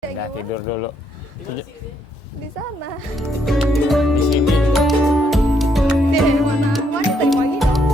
Udah tidur dulu. Di sana. Di sini. Di mana? Mana tadi pagi dong.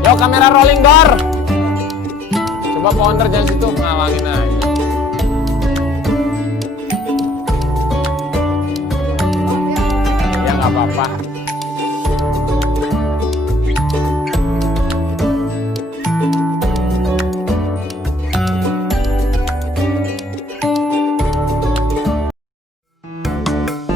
Yo, kamera rolling door. Coba founder jangan situ ngalangin aja. Ya nggak apa-apa.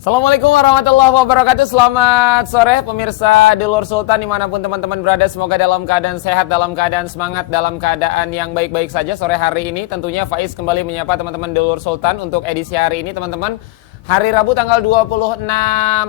Assalamualaikum warahmatullahi wabarakatuh. Selamat sore pemirsa Dulur Sultan dimanapun teman-teman berada. Semoga dalam keadaan sehat, dalam keadaan semangat, dalam keadaan yang baik-baik saja. Sore hari ini tentunya Faiz kembali menyapa teman-teman Dulur Sultan untuk edisi hari ini teman-teman. Hari Rabu tanggal 26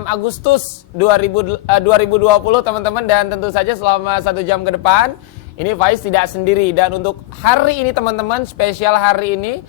Agustus 2020 teman-teman. Dan tentu saja selama 1 jam ke depan ini Faiz tidak sendiri. Dan untuk hari ini teman-teman, spesial hari ini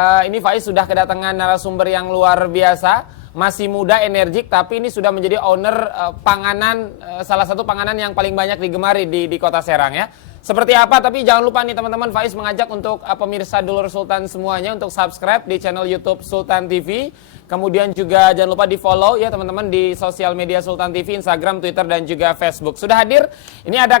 Faiz sudah kedatangan narasumber yang luar biasa. Masih muda, energik, tapi ini sudah menjadi owner panganan, salah satu panganan yang paling banyak digemari di Kota Serang ya. Seperti apa, tapi jangan lupa nih teman-teman, Faiz mengajak untuk pemirsa Dulur Sultan semuanya untuk subscribe di channel YouTube Sultan TV. Kemudian juga jangan lupa di follow ya teman-teman di sosial media Sultan TV, Instagram, Twitter, dan juga Facebook. Sudah hadir, ini ada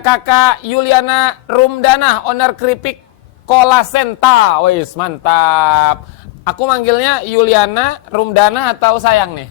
Kakak Yuliana Rumdana, owner keripik Kolasenta. Wis, mantap. Aku manggilnya Yuliana, Rumdana, atau sayang nih?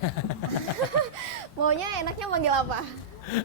Maunya enaknya manggil apa?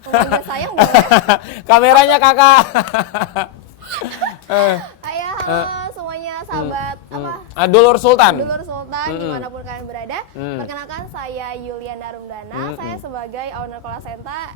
Manggil sayang boleh? Kameranya kakak. Ayah, halo semuanya sahabat Dulur Sultan. Dulur Sultan dimanapun kalian berada. Perkenalkan saya Yuliana Rumdana. Saya sebagai owner Kolasenta.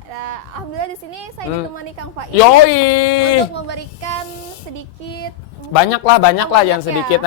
Alhamdulillah di sini saya ditemani Kang Faiz. Yoi. Untuk memberikan sedikit. Banyak lah yang sedikit.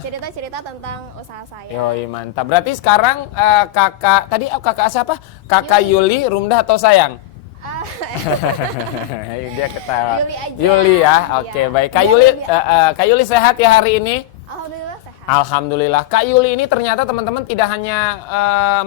Cerita-cerita tentang usaha saya. Yoi, mantap. Berarti sekarang kakak siapa? Kakak Yuli, Rumda, atau sayang? Dia ketawa. Yuli aja. Yuli ya. Oke, baik. Kak Yuli sehat ya hari ini? Alhamdulillah sehat. Alhamdulillah. Kak Yuli ini ternyata teman-teman tidak hanya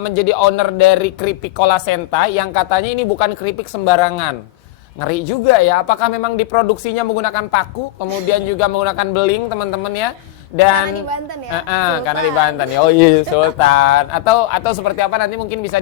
menjadi owner dari keripik Kolasenta yang katanya ini bukan keripik sembarangan. Ngeri juga ya, apakah memang diproduksinya menggunakan paku, kemudian juga menggunakan beling teman-teman ya? Dan karena di Banten ya? Karena di Banten ya, oh iya Sultan. Atau seperti apa nanti mungkin bisa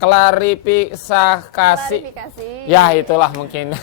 klarifikasi. Ya itulah mungkin.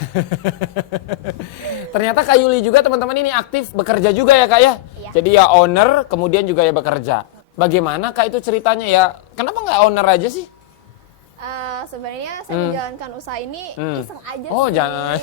Ternyata Kak Yuli juga teman-teman ini aktif bekerja juga ya Kak ya? Iya. Jadi ya owner, kemudian juga ya bekerja. Bagaimana Kak itu ceritanya ya? Kenapa nggak owner aja sih? Sebenarnya saya menjalankan usaha ini iseng aja Oh, sih. jangan.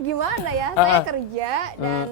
Gimana ya? Saya kerja dan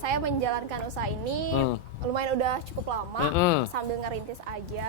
saya menjalankan usaha ini lumayan udah cukup lama sambil ngerintis aja.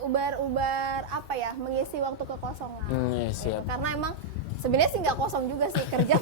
Ubar-ubar apa ya? Mengisi waktu kekosongan. Siap. Karena emang sebenarnya sih nggak kosong juga sih, kerja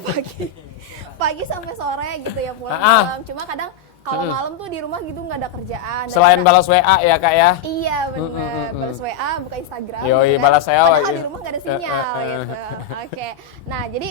pagi sampai sore gitu ya, pulang malam. Cuma kadang kalau malam tuh di rumah gitu nggak ada kerjaan. Selain balas WA ya Kak ya? Iya benar, balas WA, buka Instagram. Yoi, gitu kan. balas WA. Padahal di rumah nggak ada sinyal gitu. Oke. Nah jadi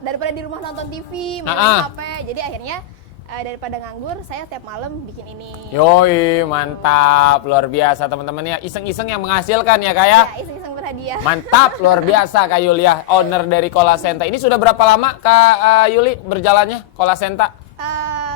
daripada di rumah nonton TV, main HP, jadi akhirnya daripada nganggur, saya tiap malam bikin ini. Yoi, mantap, luar biasa teman-teman ya. Iseng-iseng yang menghasilkan ya Kak ya? Ya, iseng-iseng berhadiah. Mantap, luar biasa Kak Yuli ya, owner dari Kolasenta. Ini sudah berapa lama Kak Yuli berjalannya Kolasenta?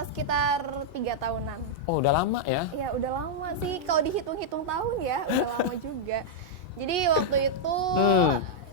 Sekitar 3 tahunan. Oh, udah lama ya? Ya, udah lama sih. Kalau dihitung-hitung tahun ya, udah lama juga. Jadi waktu itu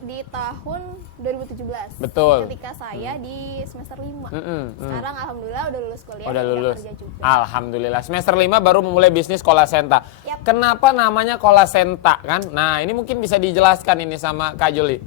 di tahun 2017. Betul. Ketika saya di semester 5. Sekarang alhamdulillah udah lulus kuliah. Udah lulus. Kerja juga. Alhamdulillah. Semester 5 baru memulai bisnis Kolasenta. Yap. Kenapa namanya Kolasenta kan? Nah, ini mungkin bisa dijelaskan ini sama Kak Yuli.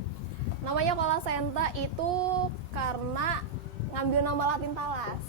Namanya Kolasenta itu karena ngambil nama Latin Talas.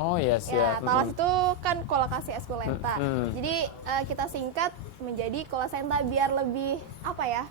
Oh iya Ya, siap. Talas itu kan Kolakasi Esculenta. Jadi kita singkat menjadi Kolasenta biar lebih apa ya?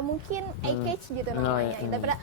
Mungkin AKH gitu namanya. Daripada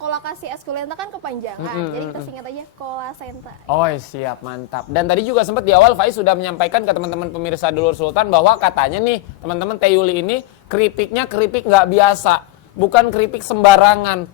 Kolakasi Esculenta kan kepanjangan. Jadi kita singkat aja Kolasenta. Oh siap, mantap. Dan tadi juga sempat di awal Faiz sudah menyampaikan ke teman-teman pemirsa Dulur Sultan bahwa katanya nih teman-teman Teh Yuli ini keripiknya keripik nggak biasa, bukan keripik sembarangan.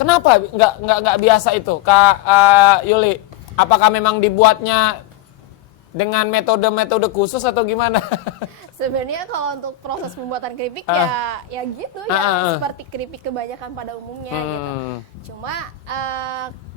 Kenapa nggak biasa itu Kak Yuli? Apakah memang dibuatnya dengan metode-metode khusus atau gimana? Sebenarnya kalau untuk proses pembuatan keripik ya gitu seperti keripik kebanyakan pada umumnya gitu. Cuma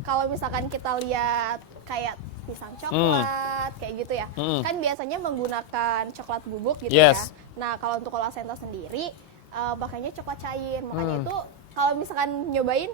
kalau misalkan kita lihat kayak pisang coklat kayak gitu ya, kan biasanya menggunakan coklat bubuk gitu ya. Nah kalau untuk Colasenta sendiri pakainya coklat cair, makanya itu kalau misalkan nyobain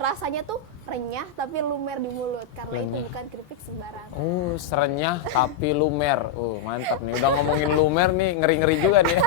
rasanya tuh renyah tapi lumer di mulut karena itu bukan keripik sembarangan. Serenyah tapi lumer. Mantap nih, udah ngomongin lumer nih, ngeri-ngeri juga nih.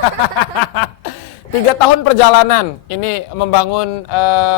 3 tahun perjalanan ini membangun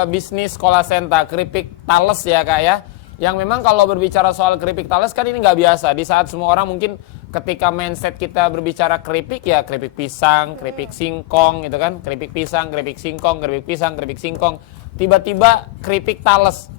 bisnis Colasenta, keripik Thales ya Kak ya. Yang memang kalau berbicara soal keripik Thales kan ini nggak biasa. Di saat semua orang mungkin ketika mindset kita berbicara keripik ya keripik pisang, keripik singkong gitu kan. Keripik pisang, keripik singkong, keripik pisang, keripik singkong. Tiba-tiba keripik Thales.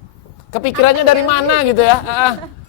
Kepikirannya dari mana gitu ya?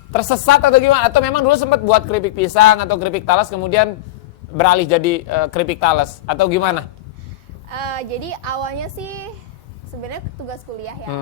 Tersesat atau gimana? Atau memang dulu sempat buat keripik pisang atau keripik Thales kemudian beralih jadi keripik Thales atau gimana? Jadi awalnya sih sebenarnya tugas kuliah ya.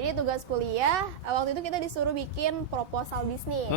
Jadi tugas kuliah waktu itu kita disuruh bikin proposal bisnis.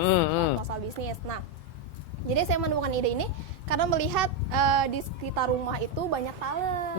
Nah, jadi saya menemukan ide ini karena melihat di sekitar rumah itu banyak Thales.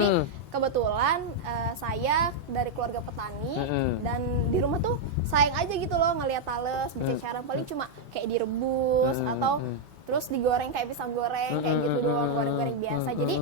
Jadi kebetulan saya dari keluarga petani dan di rumah tuh sayang aja gitu loh ngelihat Thales berceceran, paling cuma kayak direbus atau terus digoreng kayak pisang goreng kayak gitu doang, goreng-goreng biasa. Jadi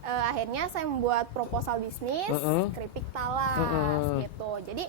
akhirnya saya membuat proposal bisnis keripik Thales gitu. Jadi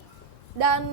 dan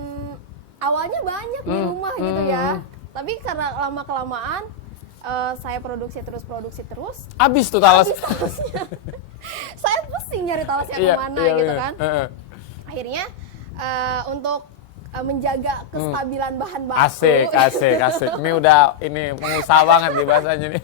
awalnya banyak di rumah gitu ya. Tapi karena lama-kelamaan saya produksi terus. Habis tuh Thales. Saya pusing nyari Thales yang kemana gitu kan. Akhirnya untuk menjaga kestabilan bahan baku. Asik. Ini udah pengusaha banget nih bahasanya nih.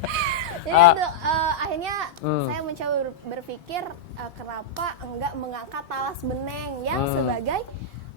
Jadi akhirnya saya mencoba berpikir kenapa enggak mengangkat talas beneng yang sebagai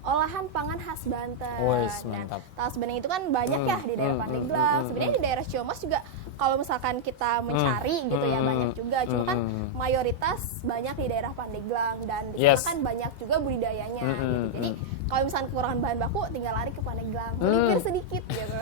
olahan pangan khas Banten. Dan talas beneng itu kan banyak ya di daerah Pandeglang. Sebenarnya di daerah Ciamas juga kalau misalkan kita mencari gitu ya banyak juga. Cuma kan mayoritas banyak di daerah Pandeglang dan di sana kan banyak juga budidayanya. Gitu. Jadi kalau misalkan kekurangan bahan baku tinggal lari ke Pandeglang, melipir sedikit gitu.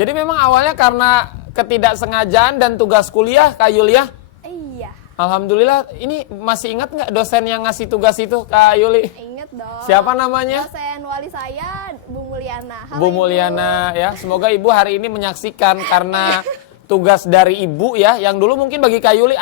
Jadi memang awalnya karena ketidaksengajaan dan tugas kuliah Kak Yuli ya? Iya. Alhamdulillah, ini masih ingat nggak dosen yang ngasih tugas itu Kak Yuli? Ingat dong. Siapa namanya? Dosen wali saya, Bu Mulyana. Halo, Bu Mulyana ya, semoga Ibu hari ini menyaksikan karena tugas dari Ibu ya, yang dulu mungkin bagi Kak Yuli,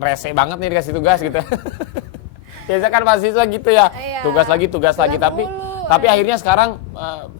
rese banget nih dikasih tugas gitu. Biasa kan mahasiswa gitu ya, tugas lagi, tapi akhirnya sekarang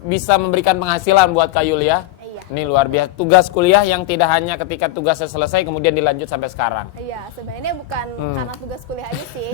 bisa memberikan penghasilan buat Kak Yuli ya. Ini luar biasa, tugas kuliah yang tidak hanya ketika tugasnya selesai kemudian dilanjut sampai sekarang. Iya, sebenarnya bukan karena tugas kuliah aja sih.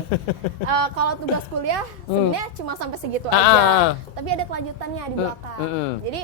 Kalau tugas kuliah sebenarnya cuma sampai segitu aja, tapi ada kelanjutannya di belakang. Jadi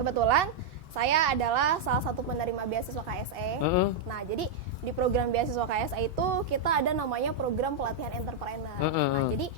kebetulan saya adalah salah satu penerima beasiswa KSE. Nah, jadi di program beasiswa KSE itu kita ada namanya program pelatihan entrepreneur. Nah, jadi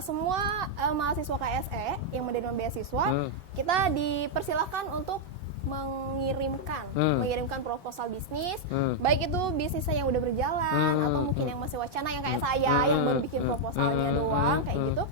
semua mahasiswa KSE yang menerima beasiswa kita dipersilahkan untuk mengirimkan proposal bisnis, baik itu bisnisnya yang udah berjalan atau mungkin yang masih wacana yang kayak saya yang baru bikin proposalnya doang kayak gitu.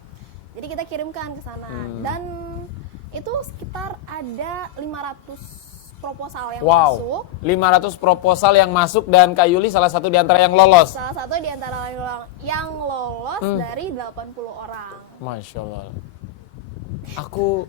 Jadi kita kirimkan ke sana dan itu sekitar ada 500 proposal yang masuk. 500 proposal yang masuk dan Kak Yuli salah satu di antara yang lolos. Salah satu di antara yang lolos dari 80 orang. Masya Allah. Aku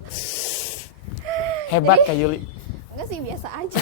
hebat Kak Yuli. Enggak sih, biasa aja.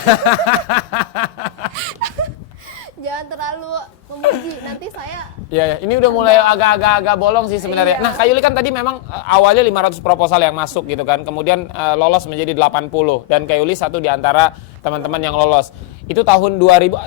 Jangan terlalu memuji, nanti saya... Ya, ini udah mulai agak-agak bolong sih sebenarnya. Nah, Kak Yuli kan tadi memang awalnya 500 proposal yang masuk gitu kan, kemudian lolos menjadi 80, dan Kak Yuli satu di antara teman-teman yang lolos. Itu tahun 2000,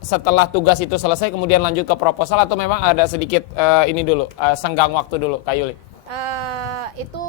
setelah tugas itu selesai, kemudian lanjut ke proposal, atau memang ada sedikit ini dulu, senggang waktu dulu, Kak Yuli? Itu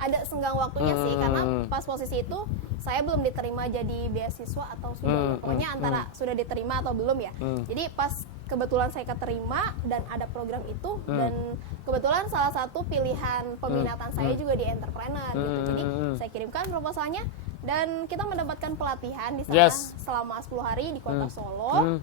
ada senggang waktunya sih, karena pas posisi itu saya belum diterima jadi beasiswa atau sudah, pokoknya antara sudah diterima atau belum ya. Jadi pas kebetulan saya keterima dan ada program itu, dan kebetulan salah satu pilihan peminatan saya juga di entrepreneur gitu. Jadi saya kirimkan proposalnya dan kita mendapatkan pelatihan di sana selama 10 hari di kota Solo.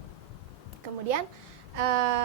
Kemudian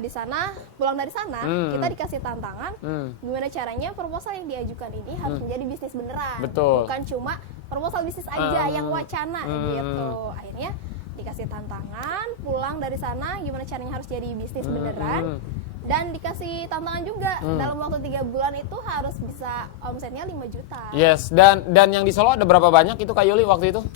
di sana pulang dari sana kita dikasih tantangan gimana caranya proposal yang diajukan ini harus menjadi bisnis beneran. Betul. Bukan cuma proposal bisnis aja yang wacana gitu. Akhirnya dikasih tantangan, pulang dari sana gimana caranya harus jadi bisnis beneran. Dan dikasih tantangan juga dalam waktu 3 bulan itu harus bisa omsetnya 5 juta. Yes, dan yang di Solo ada berapa banyak itu Kak Yuli waktu itu?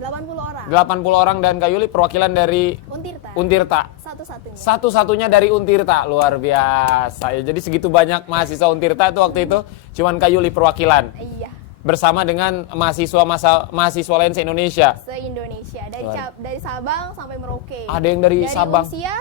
80 orang. 80 orang dan Kak Yuli perwakilan dari Untirta. Untirta. Satu-satunya. Satu-satunya dari Untirta, luar biasa. Ya, jadi segitu banyak mahasiswa Untirta itu waktu itu cuman Kak Yuli perwakilan. Iya. Bersama dengan mahasiswa lain se-Indonesia. Se-Indonesia dari Sabang sampai Merauke. Ada yang dari Sabang. Dari Unsia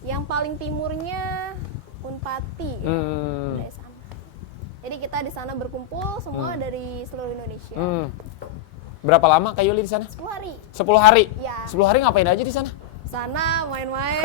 yang paling timurnya Unpati. Dari sana. Jadi kita di sana berkumpul semua dari seluruh Indonesia. Berapa lama Kak Yuli di sana? 10 hari. 10 hari. Ya. 10 hari ngapain aja di sana? Sana main-main.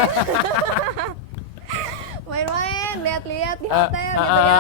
Main-main, lihat-lihat di hotel gitu ya.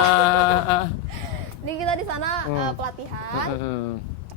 Jadi kita di sana pelatihan.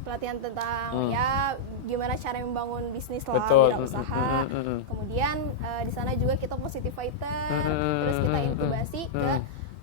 Pelatihan tentang ya gimana cara membangun bisnis lah, wirausaha. Kemudian di sana juga kita positive fighter, terus kita inkubasi ke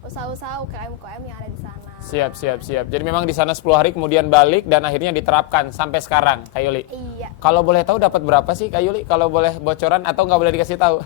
usaha-usaha UKM yang ada di sana. Siap. Jadi memang di sana 10 hari kemudian balik dan akhirnya diterapkan sampai sekarang, Kak Yuli. Iya. Kalau boleh tahu dapat berapa sih Kak Yuli? Kalau boleh bocoran atau nggak boleh dikasih tahu?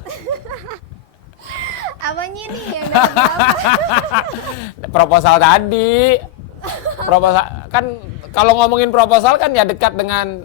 Apanya nih yang dapat berapa? Proposal tadi. Proposal kan kalau ngomongin proposal kan ya dekat dengan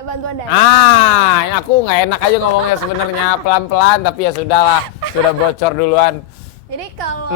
Bantuan dana. Aku nggak enak aja ngomongnya sebenarnya pelan-pelan tapi ya sudahlah, sudah bocor duluan. Jadi kalau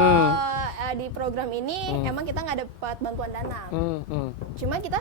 di program ini emang kita nggak dapat bantuan dana. Cuma kita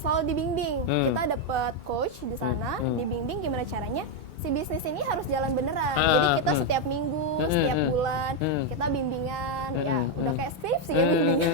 selalu dibimbing. Kita dapat coach di sana, dibimbing gimana caranya si bisnis ini harus jalan beneran. Jadi kita setiap minggu, setiap bulan kita bimbingan. Ya udah kayak skripsi ya bimbingan.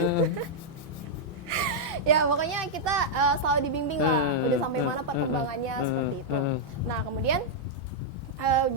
Ya pokoknya kita selalu dibimbing lah, udah sampai mana perkembangannya seperti itu. Nah kemudian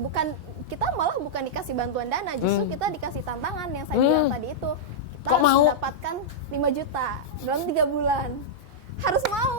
bukan dikasih bantuan dana, justru kita dikasih tantangan yang saya bilang tadi itu. Kita Kok harus mau? mendapatkan 5 juta dalam 3 bulan. Harus mau.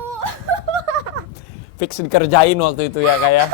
Fix dikerjain waktu itu ya kayak.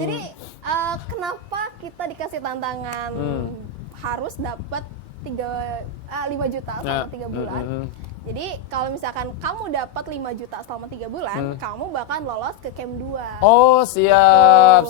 Jadi kenapa kita dikasih tantangan harus dapat 5 juta selama 3 bulan? Jadi kalau misalkan kamu dapat 5 juta selama 3 bulan, kamu bakal lolos ke Camp 2. Oh, siap.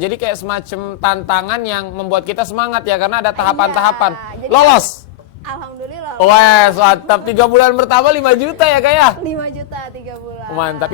Jadi kayak semacam tantangan yang membuat kita semangat ya karena ada tahapan-tahapan. Jadi Lolos. Alhamdulillah. Wah, mantap. 3 bulan pertama 5 juta ya Kak ya? 5 juta 3 bulan. Mantap.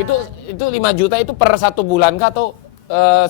Itu 5 juta itu per 1 bulan kah atau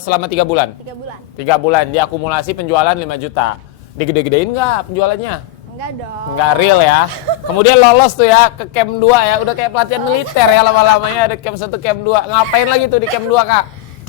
selama 3 bulan? 3 bulan. 3 bulan diakumulasi penjualan 5 juta. Digede-gedein nggak penjualannya? Enggak dong. Nggak real ya. Kemudian lolos tuh ya ke Camp 2 ya. Udah kayak pelatihan militer ya lama-lamanya ada Camp 1, Camp 2. Ngapain lagi tuh di Camp 2, Kak?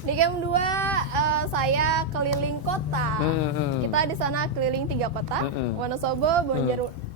Di Camp 2 saya keliling kota. Kita di sana keliling 3 kota.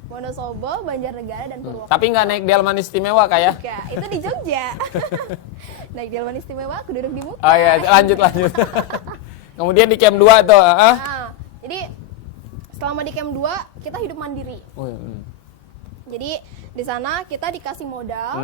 Wonosobo, Banjarnegara dan Purwokerto. Tapi nggak naik delman istimewa, Kak ya? Enggak, itu di Jogja. Naik delman istimewa, aku duduk di muka. Oh iya, lanjut. Kemudian di Camp 2 tuh, jadi selama di Camp 2 kita hidup mandiri. Jadi di sana kita dikasih modal,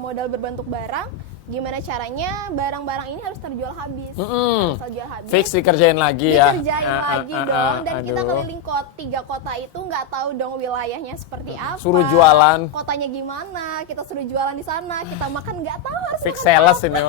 modal berbentuk barang. Gimana caranya barang-barang ini harus terjual habis. Harus terjual habis. Fix dikerjain lagi ya. Dikerjain lagi dong. Dan kita keliling 3 kota itu nggak tahu dong wilayahnya seperti apa. Suruh jualan. Kotanya gimana? Kita suruh jualan di sana. Kita makan nggak tahu harus Fix makan sales apa. ini.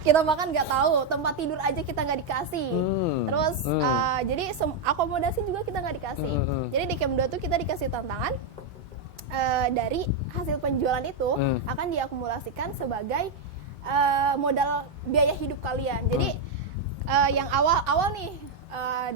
Kita makan nggak tahu, tempat tidur aja kita nggak dikasih. Terus jadi akomodasi juga kita nggak dikasih. Jadi di Camp 2 tuh kita dikasih tantangan dari hasil penjualan itu akan diakumulasikan sebagai modal biaya hidup kalian. Jadi yang awal nih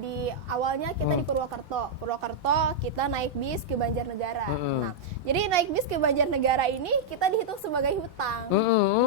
di awalnya kita di Purwokerto kita naik bis ke Banjarnegara. Nah, jadi naik bis ke Banjarnegara ini kita dihitung sebagai hutang.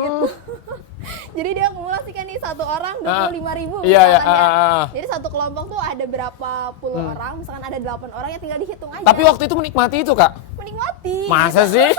Gitu. Jadi dia akumulasikan nih satu orang 25.000 misalkan. Jadi satu kelompok tuh ada berapa puluh orang, misalkan ada 8 orang yang tinggal dihitung aja. Tapi waktu itu menikmati itu, Kak? Menikmati. Masa sih?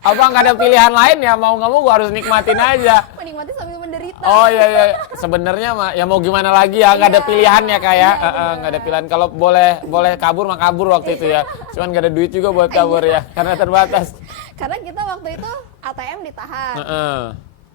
Apa nggak ada pilihan lain ya? Mau nggak mau gue harus nikmatin aja. Menikmati sambil menderita. Oh iya. Sebenarnya mah ya mau gimana lagi ya, nggak ada pilihan ya kayak nggak ada pilihan. Kalau boleh kabur mah kabur waktu itu ya. Cuman nggak ada duit juga buat kabur ya, karena terbatas. Karena kita waktu itu ATM ditahan.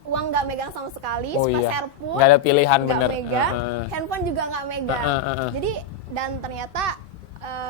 uang nggak megang sama sekali, Oh iya, sepeser pun nggak ada pilihan nggak bener. megang, handphone juga nggak megang. Jadi dan ternyata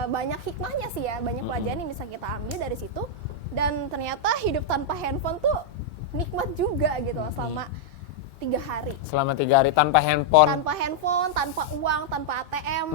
banyak hikmahnya sih ya, banyak pelajaran yang bisa kita ambil dari situ. Dan ternyata hidup tanpa handphone tuh nikmat juga gitu loh, selama 3 hari. Selama 3 hari tanpa handphone. Tanpa handphone, tanpa uang, tanpa ATM.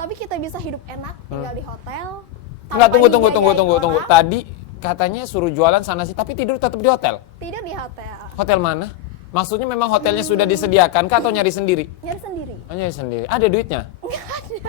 Tapi kita bisa hidup enak, tinggal di hotel. Enggak, tanpa tunggu. dijajain orang. Tadi katanya suruh jualan sana sih, tapi tidur tetap di hotel. Tidur di hotel. Hotel mana? Maksudnya memang hotelnya sudah disediakan kah atau nyari sendiri? Nyari sendiri. Oh, nyari sendiri. Ada duitnya?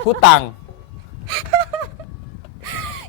Hutang.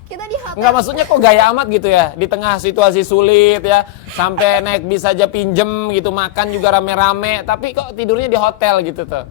Kita di hotel. Enggak, maksudnya kok gaya amat gitu ya, di tengah situasi sulit ya, sampai naik bis aja pinjem gitu, makan juga rame-rame, tapi kok tidurnya di hotel gitu tuh.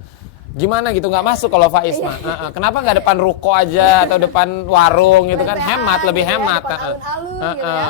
Gimana gitu, nggak masuk kalau Faiz mah. Kenapa nggak depan ruko aja atau depan warung gitu kan, hemat, lebih gitu ya, hemat. depan alun-alun gitu ya.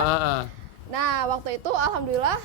Nah, waktu itu alhamdulillah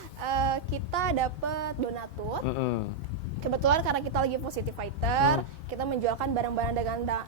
kita dapet donatur. Kebetulan karena kita lagi positive fighter, kita menjualkan barang-barang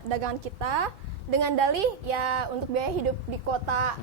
dagangan kita dengan dalih ya untuk biaya hidup di kota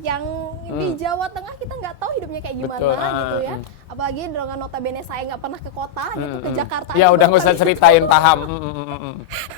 yang di Jawa Tengah, kita nggak tahu hidupnya kayak gimana. Betul, gitu ya. Apalagi dengan notabene saya nggak pernah ke kota gitu, ke Jakarta. Ya aja udah baru nggak usah kali ceritain, itu. paham.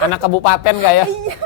Anak kabupaten nggak ya? Iya.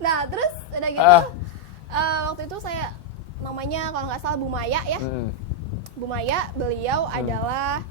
Nah, terus udah gitu waktu itu saya, namanya kalau nggak salah Bu Maya ya. Bu Maya, beliau adalah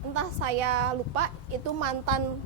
entah saya lupa itu mantan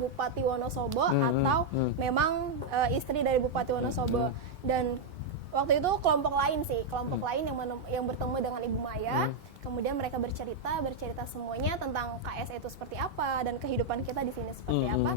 Bupati Wonosobo atau memang istri dari Bupati Wonosobo. Dan waktu itu kelompok lain yang bertemu dengan Ibu Maya. Kemudian mereka bercerita semuanya tentang KS itu seperti apa dan kehidupan kita di sini seperti apa.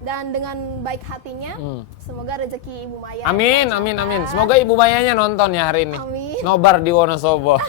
Dan dengan baik hatinya, semoga rezeki Ibu Maya. Amin. Semoga Ibu Mayanya nonton ya hari ini. Amin. Nobar di Wonosobo.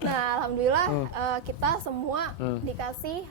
Nah, alhamdulillah kita semua dikasih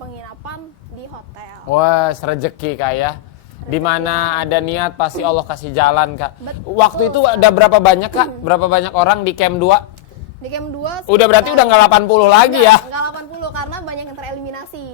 penginapan di hotel. Wah, rezeki Kak ya. Di mana ada niat pasti Allah kasih jalan, Kak. Betul. Waktu itu ada berapa banyak, Kak? Berapa banyak orang di camp 2? Di camp 2 Udah berarti udah nggak 80 lagi ya? Nggak 80 karena banyak yang tereliminasi.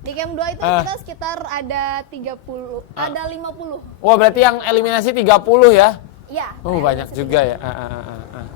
Di camp 2 itu kita sekitar ada 30, ada 50. Wah, berarti yang eliminasi 30 ya? Iya. Oh, banyak juga ya.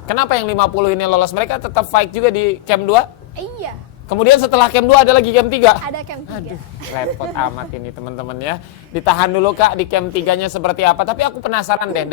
Kenapa yang 50 ini lolos? Mereka tetap fight juga di camp 2? Iya. Kemudian setelah camp 2 ada lagi camp 3? Ada camp 3. Repot amat ini teman-teman ya. Ditahan dulu Kak di camp 3-nya seperti apa. Tapi aku penasaran deh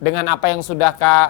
dengan apa yang sudah Kak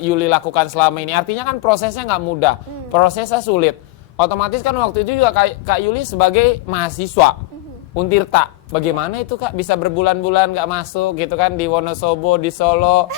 Yuli lakukan selama ini. Artinya kan prosesnya nggak mudah. Prosesnya sulit. Otomatis kan waktu itu juga Kak Yuli sebagai mahasiswa Untirta. Bagaimana itu Kak bisa berbulan-bulan nggak masuk gitu kan di Wonosobo, di Solo.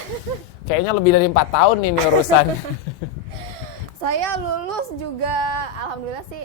Kayaknya lebih dari 4 tahun ini urusan. Saya lulus juga alhamdulillah sih,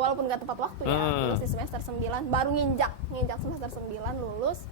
walaupun nggak tepat waktu ya, lulus di semester 9, baru nginjak semester 9 lulus.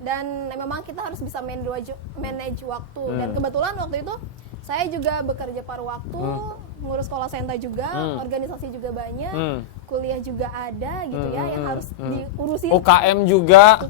Dan memang kita harus bisa manage waktu. Dan kebetulan waktu itu saya juga bekerja paruh waktu, ngurus sekolah senta juga, organisasi juga banyak, kuliah juga ada gitu ya yang harus diurusin. UKM juga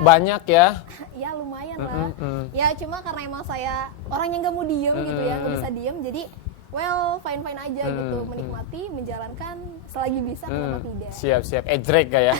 banyak ya. Ya lumayan lah. Ya cuma karena emang saya orang yang nggak mau diem gitu ya, nggak bisa diem, jadi fine aja gitu, menikmati, menjalankan selagi bisa, kenapa tidak. Siap ejrek Kak ya.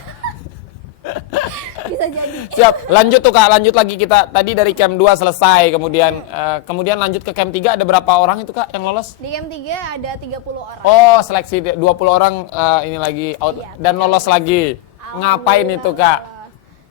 Bisa jadi. Siap, lanjut tuh Kak, lanjut lagi kita. Tadi dari camp 2 selesai, kemudian lanjut ke camp 3, ada berapa orang itu Kak yang lolos? Di camp 3 ada 30 orang. Oh, seleksi 20 orang ini lagi out dan lolos lagi. Ngapain itu Kak?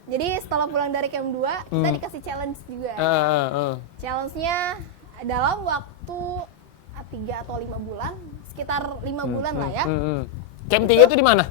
Jadi setelah pulang dari camp 2, kita dikasih challenge juga. Challenge-nya dalam waktu 3 atau 5 bulan, sekitar 5 bulan lah ya. Camp 3 itu di mana?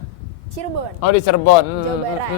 Cirebon. Oh, di Cirebon. Jawa Barat.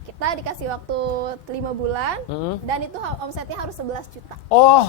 Kita dikasih waktu 5 bulan dan itu omsetnya harus 11 juta. Oh,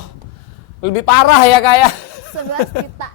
lebih parah ya Kak ya. 11 juta.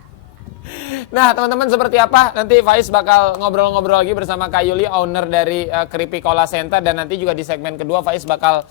Nah, teman-teman seperti apa? Nanti Faiz bakal ngobrol-ngobrol lagi bersama Kak Yuli, owner dari Keripik Cola Center, dan nanti juga di segmen kedua Faiz bakal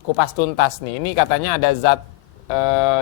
kupas tuntas nih. Ini katanya ada zat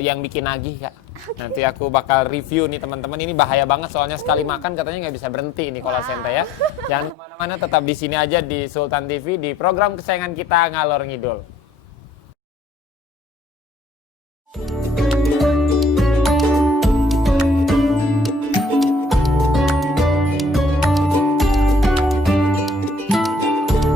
yang bikin nagih Kak. Nanti aku bakal review nih teman-teman. Ini bahaya banget soalnya sekali makan katanya nggak bisa berhenti ini Cola Center ya. Jangan kemana-mana, tetap di sini aja di Sultan TV di program kesayangan kita Ngalor Ngidul.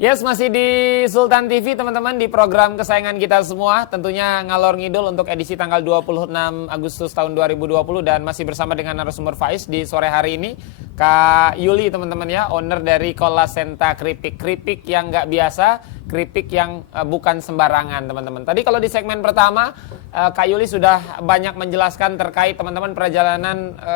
Yes, masih di Sultan TV teman-teman, di program kesayangan kita semua. Tentunya ngalor ngidul untuk edisi tanggal 26 Agustus tahun 2020. Dan masih bersama dengan narasumber Faiz di sore hari ini, Kak Yuli teman-teman ya, owner dari Kolasenta Kripik. Kripik yang nggak biasa, keripik yang bukan sembarangan teman-teman. Tadi kalau di segmen pertama, Kak Yuli sudah banyak menjelaskan terkait teman-teman perjalanan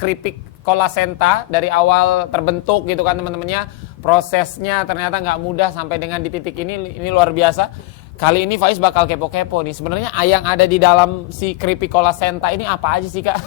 keripik Kolasenta dari awal terbentuk gitu kan teman-temannya. Prosesnya ternyata nggak mudah sampai dengan di titik ini luar biasa. Kali ini Faiz bakal kepo-kepo nih. Sebenarnya yang ada di dalam si keripik Kolasenta ini apa aja sih Kak?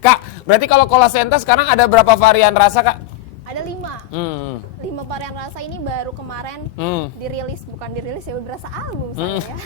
Kak, berarti kalau Kolasenta sekarang ada berapa varian rasa Kak? Ada 5. 5 varian rasa ini baru kemarin dirilis, bukan dirilis ya, berasa album saya ya.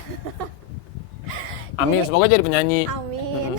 Amin, semoga jadi penyanyi. Amin.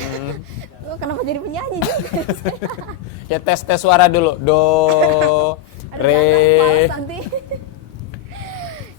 Lu kenapa jadi penyanyi juga? Ya tes suara dulu. Do, re. Nanti.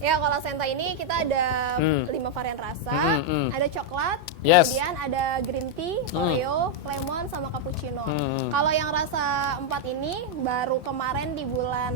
Ya, Kolasenta ini kita ada 5 varian rasa. Ada coklat, Yes. kemudian ada green tea, Oreo, lemon, sama cappuccino. Kalau yang rasa 4 ini baru kemarin di bulan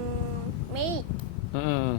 Mei.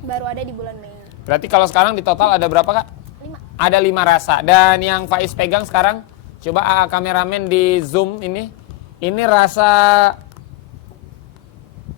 Baru ada di bulan Mei. Berarti kalau sekarang di total ada berapa Kak? 5. Ada 5 rasa. Dan yang Faiz pegang sekarang, coba kameramen di zoom ini. Ini rasa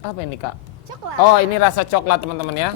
apa ini Kak? Coklat. Oh, ini rasa coklat teman-teman ya.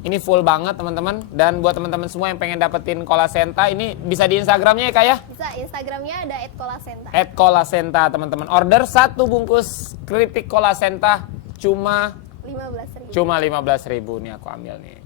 Ini full banget teman-teman. Dan buat teman-teman semua yang pengen dapetin Kolasenta, ini bisa di Instagramnya ya Kak ya? Bisa, Instagramnya ada @kolasenta. @kolasenta teman-teman. Order 1 bungkus keripik Kolasenta cuma 15.000. 15.000 nih aku ambil nih.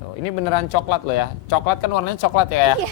Tuh, ini beneran coklat loh ya. Coklat kan warnanya coklat ya. Iya.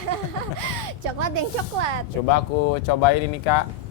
Coklat yang coklat. Coba aku cobain ini Kak.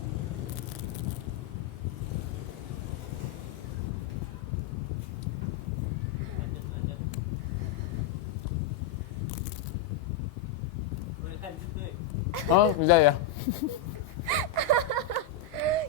Oh, bisa ya.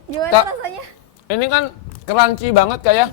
Gimana Kak, rasanya? ini kan crunchy banget Kak ya.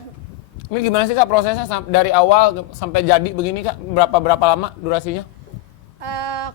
Ini gimana sih Kak prosesnya dari awal sampai jadi begini Kak? Berapa lama durasinya?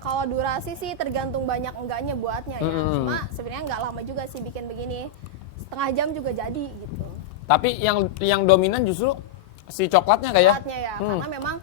Kalau durasi sih tergantung banyak enggaknya buatnya ya. Cuma sebenarnya nggak lama juga sih bikin begini. Setengah jam juga jadi gitu. Tapi yang dominan justru si coklatnya Kak ya? Coklatnya ya, karena memang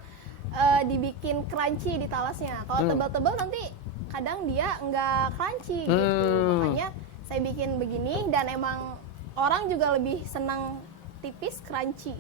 dibikin crunchy di talasnya. Kalau tebal-tebal nanti kadang dia nggak crunchy gitu. Makanya saya bikin begini dan emang orang juga lebih senang tipis crunchy.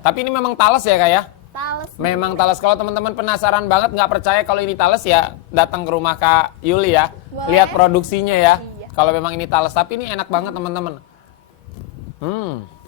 Tapi ini memang talas ya Kak ya? Talas. Memang talas. Kalau teman-teman penasaran banget nggak percaya kalau ini talas ya datang ke rumah Kak Yuli ya. Boleh. Lihat produksinya ya. Iya. Kalau memang ini talas. Tapi ini enak banget teman-teman.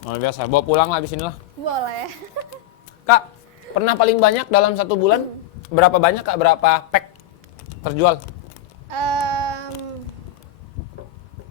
Luar biasa. Bawa pulang lah abis inilah. Boleh. Kak, pernah paling banyak dalam 1 bulan? Berapa banyak Kak? Berapa pack terjual?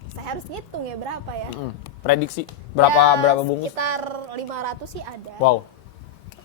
Saya harus ngitung ya berapa ya. Prediksi Ya, berapa bungkus? Sekitar 500 sih ada. Wow.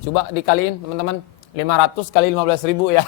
Coba dikaliin teman-teman. 500 kali 15.000 ya.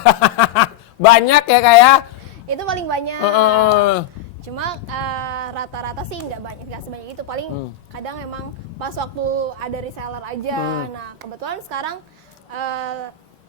Banyak ya Kak ya? Itu paling banyak. Cuma rata-rata sih nggak sebanyak itu. Paling kadang emang pas waktu ada reseller aja. Nah kebetulan sekarang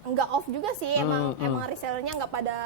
nggak off juga sih. Emang resellernya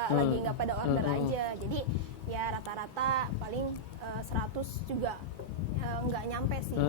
lagi nggak pada order aja. Jadi ya rata-rata paling 100 juga nggak nyampe sih.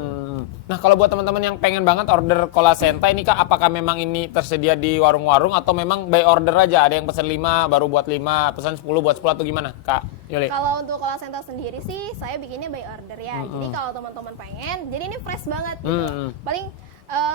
Nah kalau buat teman-teman yang pengen banget order Kolasenta ini Kak, apakah memang ini tersedia di warung-warung atau memang by order aja? Ada yang pesan 5 baru buat 5, pesan 10 buat 10 atau gimana Kak Yuli? Kalau untuk Kolasenta sendiri sih saya bikinnya by order ya. Jadi kalau teman-teman pengen, jadi ini fresh banget gitu. Paling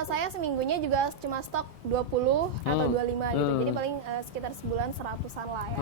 saya seminggunya juga cuma stok 20 atau 25 gitu. Jadi paling sekitar sebulan 100-an lah ya.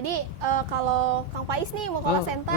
Jadi kalau Kang Pais nih mau Kolasenta,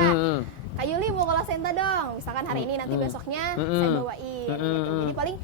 Kak Yuli mau Kolasenta dong. Misalkan hari ini nanti besoknya saya bawain gitu. Jadi paling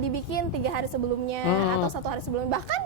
dibikin 3 hari sebelumnya atau 1 hari sebelumnya, bahkan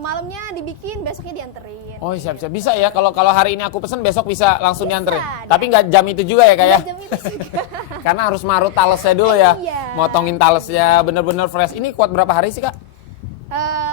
malamnya dibikin besoknya dianterin. Oh siap-siap bisa ya, kalau hari ini aku pesen besok bisa langsung Bisa, dianterin. Tapi nggak jam itu juga ya Kak ya? Jam itu juga. Karena harus marut talesnya dulu ya. Iya. Motongin talesnya bener-bener fresh. Ini kuat berapa hari sih Kak?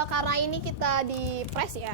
Karena ini kita di press ya.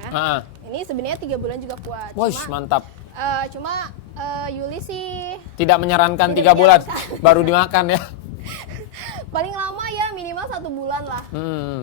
Ini sebenarnya 3 bulan juga kuat. Wah Cuma mantap. Yuli sih Tidak menyarankan 3 Tidak bulan menyarankan. baru dimakan ya. paling lama ya minimal 1 bulan lah.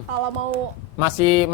Kalau mau Masih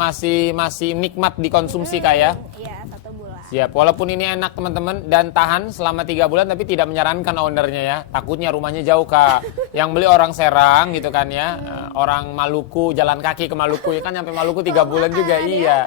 nikmat dikonsumsi Kak ya. Iya 1 bulan. Siap, walaupun ini enak teman-teman dan tahan selama 3 bulan tapi tidak menyarankan ownernya ya. Takutnya rumahnya jauh Kak. Yang beli orang Serang gitu kan ya. Orang Maluku, jalan kaki ke Maluku ya kan nyampe Maluku 3 bulan juga. Iya.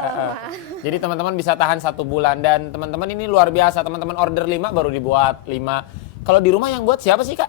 Jadi teman-teman bisa tahan 1 bulan dan teman-teman ini luar biasa. Teman-teman order 5 baru dibuat 5. Kalau di rumah yang buat siapa sih Kak?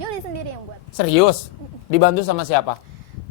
Yuli sendiri yang buat. Serius? Dibantu sama siapa?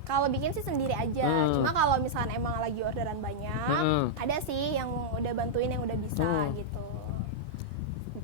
Kalau bikin sih sendiri aja. Cuma kalau misalnya emang lagi orderan banyak, ada sih yang udah bantuin yang udah bisa gitu.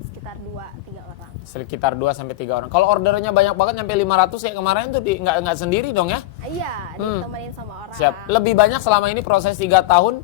Sekitar 2-3 orang. Sekitar 2-3 orang. Kalau ordernya banyak banget sampai 500 ya kemarin tuh nggak sendiri dong ya? Iya, ditemenin sama orang. Siap. Lebih banyak selama ini proses 3 tahun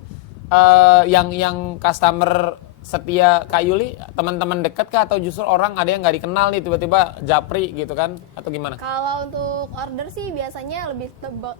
yang customer setia Kak Yuli, teman-teman dekat kah atau justru orang ada yang nggak dikenal nih tiba-tiba japri gitu kan atau gimana? Kalau untuk order sih biasanya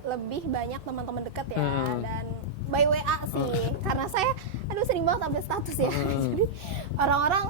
lebih banyak teman-teman dekat ya dan by WA sih karena saya sering banget update status ya. Jadi orang-orang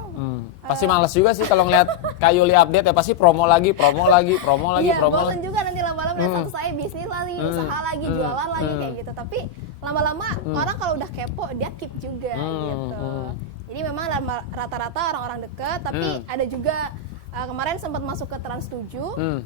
pasti males juga sih kalau ngeliat Kak Yuli update ya pasti promo lagi. Iya, bosan juga nanti lama-lama lihat status saya bisnis lagi, usaha lagi, jualan lagi kayak gitu. Tapi lama-lama orang kalau udah kepo dia keep juga gitu. Jadi memang rata-rata orang-orang dekat, tapi ada juga kemarin sempat masuk ke Trans 7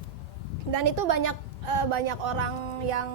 dan itu banyak orang yang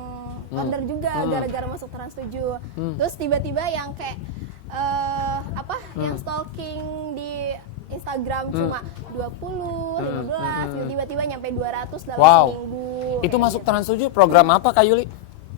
order juga gara-gara masuk Trans 7. Terus tiba-tiba yang kayak yang stalking di Instagram cuma 20, 15, tiba-tiba nyampe 200 dalam seminggu. Itu masuk Trans 7 program apa Kak Yuli?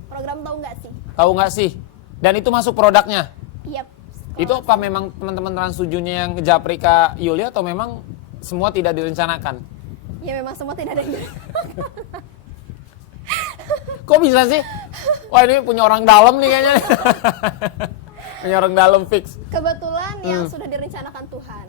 Program tahu nggak sih? Tahu nggak sih? Dan itu masuk produknya? Iya. Itu apa memang teman-teman Trans 7-nya yang ngejapri Kak Yuli atau memang semua tidak direncanakan? Ya memang semua tidak ada yang Kok bisa sih? Wah ini punya orang dalam nih kayaknya. Punya orang dalam fix. Kebetulan yang sudah direncanakan Tuhan.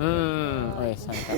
Santap.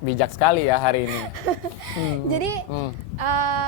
Bijak sekali ya hari ini. Jadi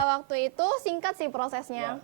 waktu itu singkat sih prosesnya.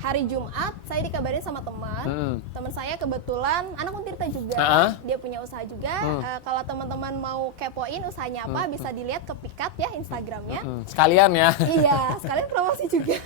Hari Jumat saya dikabarin sama teman saya kebetulan anak Untirta juga, dia punya usaha juga. Kalau teman-teman mau kepoin usahanya apa bisa dilihat ke Pikat ya Instagramnya. Sekalian ya. Iya, sekalian promosi juga.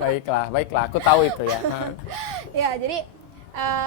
Baiklah, aku tahu itu ya. Ya jadi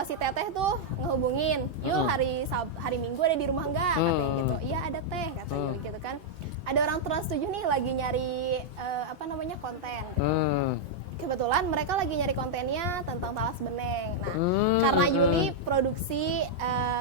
si Teteh tuh ngehubungin, Yul hari Minggu ada di rumah nggak? Katanya gitu. Iya ada Teh, katanya gitu kan. Ada orang Trans 7 nih lagi nyari konten. Kebetulan mereka lagi nyari kontennya tentang talas beneng. Nah, karena Yuli produksi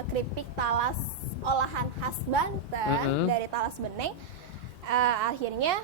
keripik talas olahan khas Banten dari talas beneng, akhirnya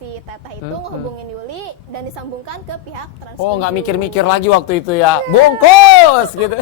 si Teteh itu ngehubungin Yuli dan disambungkan ke pihak Trans 7. Oh, nggak mikir-mikir lagi waktu itu ya. Bungkus gitu.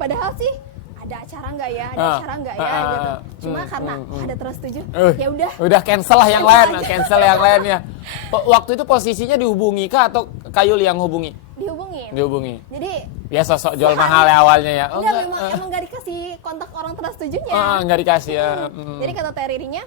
Padahal sih ada acara nggak ya, gitu. Cuma karena ada Trans 7, ya udah cancel lah yang lain, cancel yang lainnya. Waktu itu posisinya dihubungi kah atau Kak Yuli yang hubungi? Dihubungi. Jadi ya sosok jual mahal ya awalnya ya. Emang nggak dikasih kontak orang Trans 7-nya. Nggak dikasih ya. Jadi kata Teririnya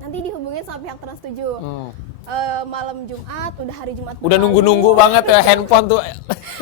nanti dihubungin sama pihak Trans 7. Malam Jumat, udah hari Jumat. Udah nunggu-nunggu banget ya handphone tuh.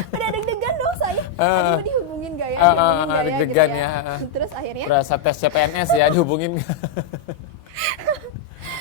Udah deg-degan dong saya. Aduh dihubungin gak ya? Deg-degan gitu ya. Terus akhirnya berasa tes CPNS ya dihubungin.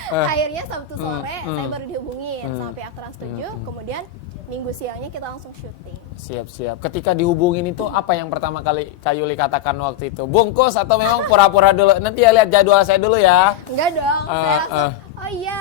Akhirnya Sabtu sore saya baru dihubungin sama pihak Trans 7. Kemudian Minggu siangnya kita langsung syuting. Siap. Ketika dihubungin itu apa yang pertama kali Kak Yuli katakan waktu itu? Bungkus atau memang pura-pura dulu? Nanti ya lihat jadwal saya dulu ya. Enggak dong. Saya langsung oh iya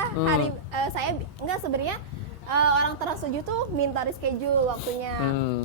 saya enggak sebenarnya orang Trans 7 tuh minta reschedule waktunya.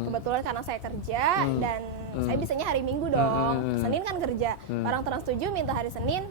Kebetulan karena saya kerja dan saya bisanya hari Minggu dong. Senin kan kerja. Orang Trans 7 minta hari Senin.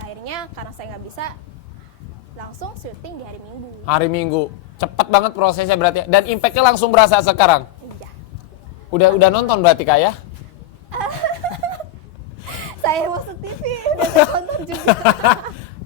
Akhirnya karena saya nggak bisa langsung syuting di hari Minggu. Hari Minggu. Cepat banget prosesnya berarti. Dan impact-nya langsung berasa sekarang. Iya. Udah nonton berarti Kak ya? Saya masuk TV, udah nonton juga.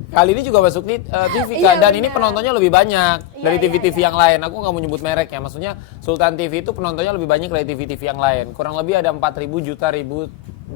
Kali ini juga masuk di TV Kak. Iya, Dan bener. ini penontonnya lebih banyak dari Iya, TV-TV iya. yang lain. Aku nggak mau nyebut merek ya. Maksudnya Sultan TV itu penontonnya lebih banyak dari TV-TV yang lain. Kurang lebih ada 4.000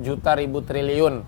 juta ribu triliun.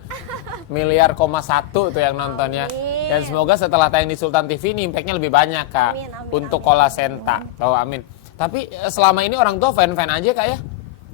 Miliar, 1 tuh yang nontonnya. Amin. Dan semoga setelah tayang di Sultan TV ini impact-nya lebih banyak Kak. Amin, untuk amin. Kolasenta. Oh amin. Tapi selama ini orang tua fan-fan aja Kak ya?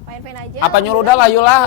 Fan-fan aja. Apa nyuruh udah lah Yulah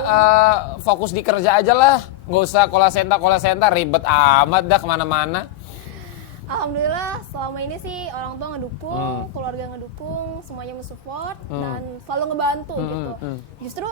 fokus di kerja aja lah. Nggak usah Kolasenta ribet amat dah kemana-mana. Alhamdulillah selama ini sih orang tua ngedukung, keluarga ngedukung, semuanya mensupport dan selalu ngebantu gitu. Justru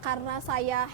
karena saya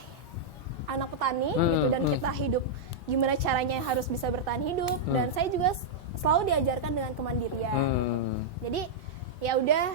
anak petani gitu, dan kita hidup gimana caranya harus bisa bertahan hidup, dan saya juga selalu diajarkan dengan kemandirian. Jadi ya udah,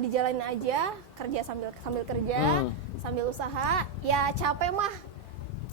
dijalanin aja, kerja sambil kerja, sambil usaha. Ya capek mah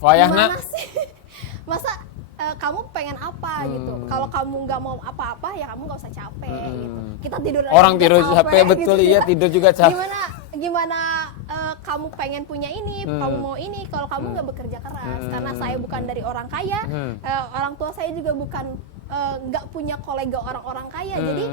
Wayahna gimana sih? Masa kamu pengen apa gitu? Kalau kamu nggak mau apa-apa, ya kamu nggak usah capek gitu. Kita tidur aja orang juga tidur capek, betul, gitu. iya tidur juga capek. Gimana kamu pengen punya ini, kamu mau ini, kalau kamu nggak bekerja keras. Karena saya bukan dari orang kaya, orang tua saya juga bukan nggak punya kolega orang-orang kaya. Jadi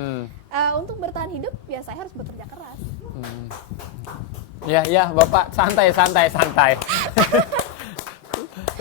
untuk bertahan hidup, ya saya harus bekerja keras. Ya Bapak, santai.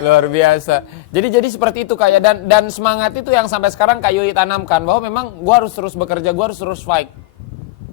Luar biasa. Jadi seperti itu kayak, dan semangat itu yang sampai sekarang Kak Yuli tanamkan, bahwa memang gua harus terus bekerja, gua harus terus fight.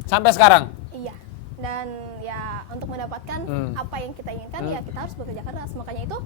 Sampai sekarang. Iya. Dan ya untuk mendapatkan apa yang kita inginkan, ya kita harus bekerja keras. Makanya itu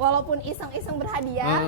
walaupun iseng-iseng berhadiah,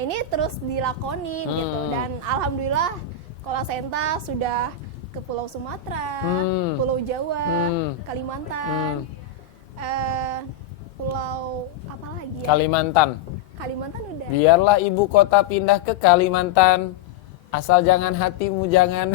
ini terus dilakonin gitu. Dan alhamdulillah Kolasenta sudah ke Pulau Sumatera, Pulau Jawa, Kalimantan, Pulau apa lagi ya? Kalimantan udah. Biarlah ibu kota pindah ke Kalimantan, asal jangan hatimu jangan.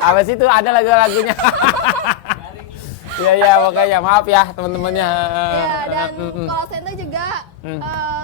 Apa sih itu, ada lagu-lagunya. Ya makanya maaf ya teman-temannya. Ya, dan Kolasenta juga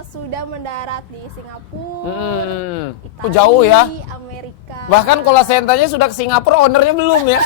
sudah mendarat di Singapura, Italia, jauh ya. Amerika. Bahkan Kolasentanya sudah ke Singapura, ownernya belum ya.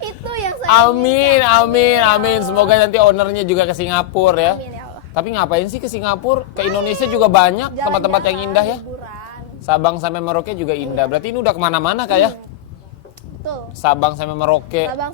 Itu yang saya Amin. Semoga nanti ownernya juga ke Singapura ya. Amin ya Allah. Tapi ngapain sih ke Singapura? Ke Indonesia juga banyak tempat-tempat yang indah ya. Liburan. Sabang sampai Merauke juga indah. Berarti ini udah kemana-mana Kak ya? Betul. Sabang sampai Merauke, yang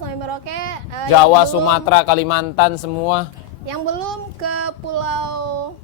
Jawa, belum, Sumatera, Kalimantan semua. Yang belum ke Pulau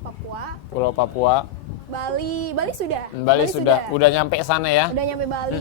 Papua. Bali sudah. Bali sudah. Udah nyampe sana ya? Udah nyampe Bali.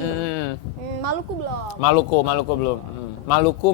Maluku belum. Maluku belum. Maluku,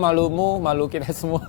Malu kita semua.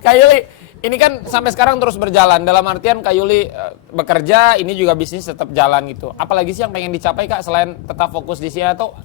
Kak Yuli, ini kan sampai sekarang terus berjalan. Dalam artian Kak Yuli bekerja, ini juga bisnis tetap jalan gitu. Apalagi sih yang pengen dicapai Kak, selain tetap fokus di sini, atau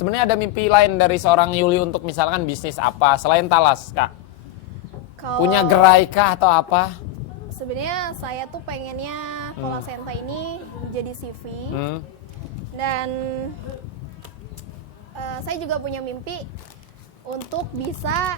sebenarnya ada mimpi lain dari seorang Yuli untuk misalkan bisnis apa selain talas Kak? Punya gerai kah atau apa? Sebenarnya saya tuh pengennya Kolasenta ini jadi CV. Dan saya juga punya mimpi untuk bisa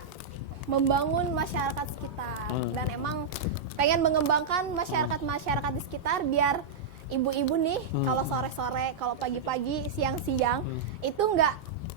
membangun masyarakat sekitar. Dan emang pengen mengembangkan masyarakat di sekitar, biar ibu-ibu nih kalau sore-sore, kalau pagi-pagi, siang-siang itu nggak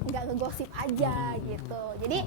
ngegosip aja gitu. Jadi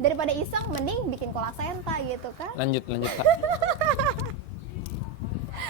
daripada iseng, mending bikin Kolasenta gitu kan. Lanjut Kak.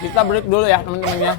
Kita break dulu ya teman-teman ya.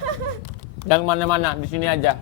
Jangan kemana-mana, di sini aja.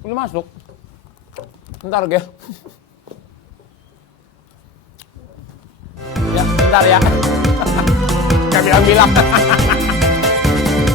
Ini masuk. Bentar, Ge. Ya, bentar ya. Gak bilang-bilang.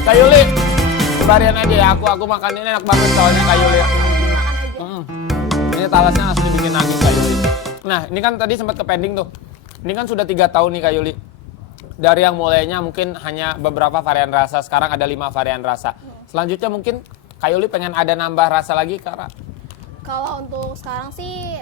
Kak Yuli, sebarian aja ya. Aku makan ini enak banget soalnya Kak Yuli. Ini talasnya asli bikin nangis Kak Yuli. Nah, ini kan tadi sempat ke pending tuh. Ini kan sudah 3 tahun nih Kak Yuli. Dari yang mulainya mungkin hanya beberapa varian rasa, sekarang ada 5 varian rasa. Selanjutnya mungkin Kak Yuli pengen ada nambah rasa lagi, Kak? Kalau untuk sekarang sih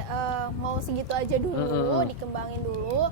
mau segitu aja dulu, dikembangin dulu.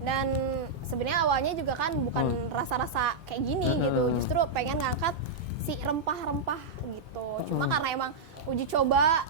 Dan sebenarnya awalnya juga kan bukan rasa-rasa kayak gini gitu, justru pengen ngangkat si rempah-rempah gitu. Cuma karena emang uji coba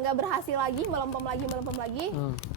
nggak berhasil lagi, melempem lagi,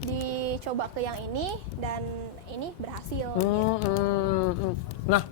dicoba ke yang ini dan ini berhasil. Gitu. Nah,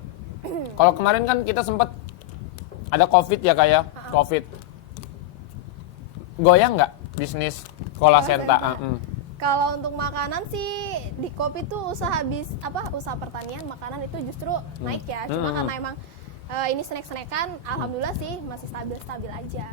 kalau kemarin kan kita sempat ada COVID ya Kak ya, COVID. Goyang nggak bisnis Cola Senta? Kalau untuk makanan sih di kopi tuh usaha pertanian makanan itu justru naik ya. Cuma karena emang ini snack-snackan, alhamdulillah sih masih stabil-stabil aja.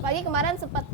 Apalagi kemarin sempat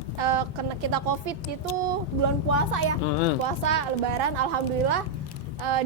kena kita COVID itu bulan puasa ya, puasa Lebaran, alhamdulillah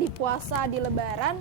di puasa di Lebaran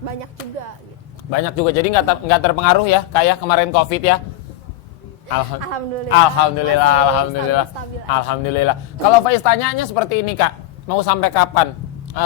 banyak juga. Gitu. Banyak juga, jadi nggak terpengaruh ya kayak kemarin COVID ya. Alhamdulillah. Kalau Faiz tanyanya seperti ini Kak, mau sampai kapan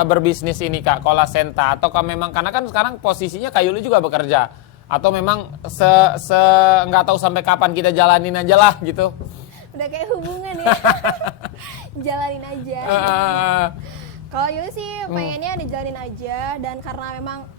berbisnis ini Kak, Cola Senta? Atau memang karena kan sekarang posisinya Kak Yuli juga bekerja, atau memang nggak tahu sampai kapan kita jalanin aja lah gitu? Udah kayak hubungan ya, jalanin aja. Kalau Yuli sih pengennya dijalanin aja, dan karena memang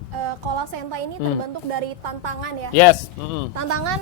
Cola Senta ini terbentuk dari tantangan ya. Yes. Tantangan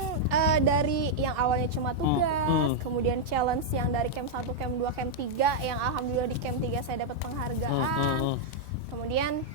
dari yang awalnya cuma tugas, kemudian challenge yang dari camp 1, camp 2, camp 3, yang alhamdulillah di camp 3 saya dapat penghargaan. Kemudian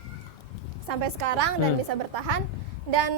sampai sekarang dan bisa bertahan. Dan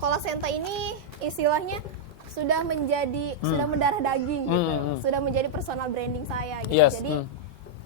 Cola Senta ini istilahnya sudah menjadi sudah mendarah daging gitu. Sudah menjadi personal branding saya gitu. Yes. Jadi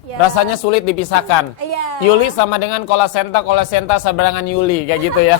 ya, rasanya sulit dipisahkan. Yuli sama dengan Cola Senta seberangan Yuli kayak gitu ya.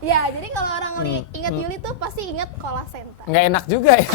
Ya, jadi kalau orang ingat Yuli tuh pasti ingat Cola Senta. Nggak enak juga ya.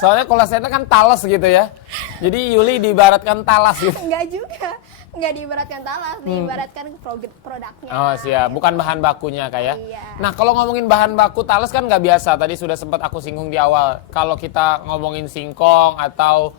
Soalnya Cola Senta kan talas gitu ya. Jadi Yuli diibaratkan talas gitu. Nggak juga. Nggak diibaratkan talas, diibaratkan produknya. Oh siap, bukan bahan bakunya kayak. Iya. Nah kalau ngomongin bahan baku talas kan nggak biasa. Tadi sudah sempat aku singgung di awal. Kalau kita ngomongin singkong atau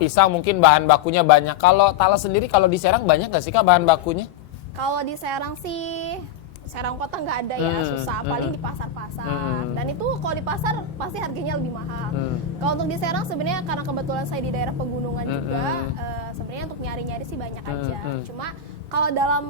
pisang mungkin bahan bakunya banyak. Kalau talas sendiri kalau di Serang banyak nggak sih Kak bahan bakunya? Kalau di Serang sih, Serang kota nggak ada ya, susah. Paling di pasar-pasar. Dan itu kalau di pasar pasti harganya lebih mahal. Kalau untuk di Serang sebenarnya karena kebetulan saya di daerah pegunungan juga, sebenarnya untuk nyari-nyari sih banyak aja. Cuma kalau dalam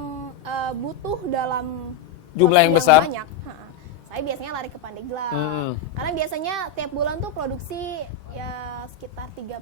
butuh dalam jumlah yang besar, banyak, saya biasanya lari ke Pandeglang. Karena biasanya tiap bulan tuh produksi ya sekitar 30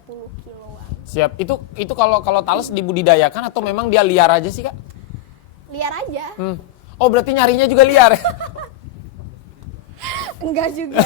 kiloan. Siap. Itu kalau talas dibudidayakan atau memang dia liar aja sih Kak? Liar aja. Oh berarti nyarinya juga liar. Enggak juga.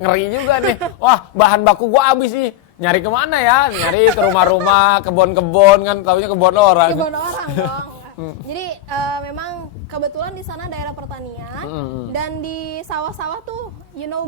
Ngeri juga nih. Wah bahan baku gua habis nih. Nyari kemana ya? Nyari ke rumah-rumah, kebun-kebun kan, taunya kebun orang. Kebun orang dong. Jadi memang kebetulan di sana daerah pertanian dan di sawah-sawah tuh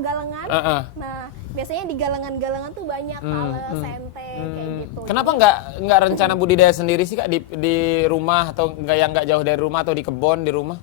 galengan. Nah biasanya di galengan-galengan tuh banyak talas, senteng kayak gitu. Kenapa nggak rencana budidaya sendiri sih Kak di rumah atau nggak jauh dari rumah atau di kebun di rumah?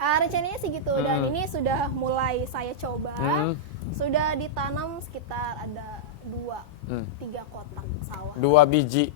Rencananya sih gitu, dan ini sudah mulai saya coba. Sudah ditanam sekitar ada 2-3 kotak sawah. 2 biji.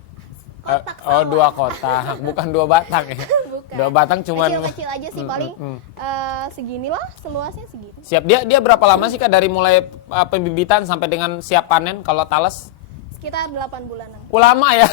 Kotak sawah. 2 kotak, bukan 2 batang ya. Bukan. 2 batang cuman kecil-kecil aja sih, paling seginilah, seluasnya segini. Siap. Dia berapa lama sih Kak dari mulai pembibitan sampai dengan siap panen kalau talas? Sekitar 8 bulanan. Lama ya?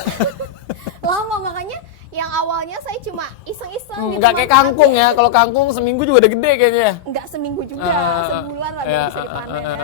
Lama, makanya yang awalnya saya cuma iseng-iseng. Nggak kayak kangkung ya, kalau kangkung seminggu juga udah gede kayaknya ya? Nggak seminggu juga, sebulan lah baru bisa dipanen ya.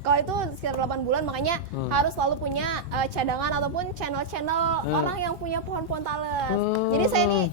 Kalau itu sekitar 8 bulan, makanya harus selalu punya cadangan ataupun channel-channel orang yang punya pohon-pohon talas. Jadi saya nih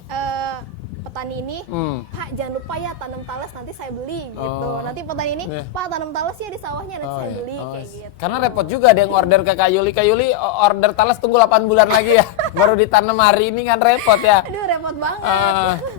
petani ini, Pak jangan lupa ya tanam talas, nanti saya beli gitu. Nanti petani ini, Pak tanam talas ya di sawahnya, nanti saya beli kayak gitu. Karena repot juga ada yang order ke Kak Yuli. Kak Yuli order talas tunggu 8 bulan lagi ya, baru ditanam hari ini kan repot ya. Aduh repot banget.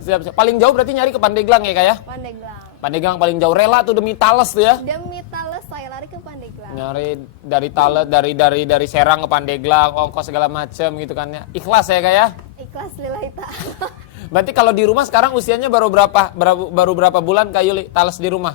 Siap. Paling jauh berarti nyari ke Pandeglang ya Kak ya? Pandeglang. Pandeglang paling jauh, rela tuh demi talas tuh ya? Demi talas saya lari ke Pandeglang. Nyari dari Tales, dari Serang ke Pandeglang, ongkos segala macam gitu kan ya. Ikhlas ya Kak ya? Ikhlas lillahi ta'ala. Berarti kalau di rumah sekarang usianya baru berapa bulan Kak Yuli Tales di rumah?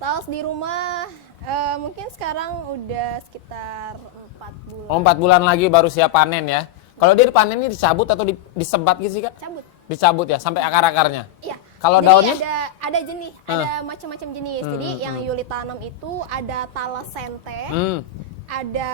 Tales di rumah mungkin sekarang udah sekitar 4 bulan. Oh, 4 bulan lagi baru siap panen ya. Kalau dia dipanen ini dicabut atau disebat gitu sih Kak? Cabut. Dicabut ya sampai akar-akarnya. Iya. Kalau Jadi daunnya? ada jenis, ada macam-macam jenis. Jadi yang Yuli tanam itu ada Tales sente, ada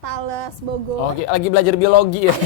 Tales Oh, Bogor, lagi belajar biologi ya.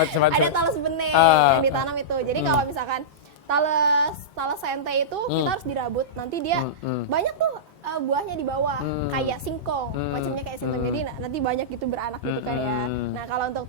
Macam-macam. ada Tales bening yang ditanam itu. Jadi kalau misalkan Tales sente itu kita harus dirabut. Nanti dia banyak tuh buahnya di bawah kayak singkong, macamnya kayak singkong. Jadi nanti banyak gitu beranak gitu kan ya. Nah, kalau untuk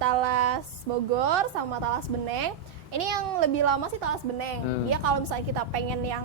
Tales Bogor sama Tales Beneng, ini yang lebih lama sih Tales Beneng. Dia kalau misalnya kita pengen yang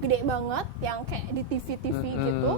gede banget, yang kayak di TV-TV gitu,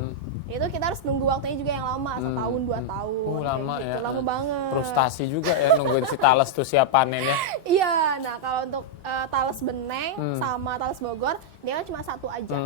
itu kita harus nunggu waktunya juga yang lama, 1 tahun 2 tahun. Oh, lama gitu. ya. Lama banget. Frustasi juga ya nungguin si Tales tuh siap panen ya. Iya, nah kalau untuk Tales Beneng sama Tales Bogor, dia kan cuma 1 aja.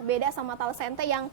Beda sama Tales sente yang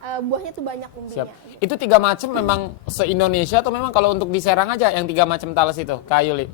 buahnya tuh banyak umbinya. Siap. Itu 3 macam memang se-Indonesia atau memang kalau untuk di Serang aja yang 3 macam Tales itu, Kak Yuli?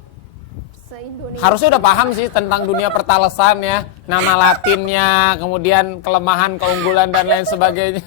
Se-Indonesia. Harusnya udah paham sih tentang dunia pertalesan ya, nama latinnya, kemudian kelemahan, keunggulan dan lain sebagainya.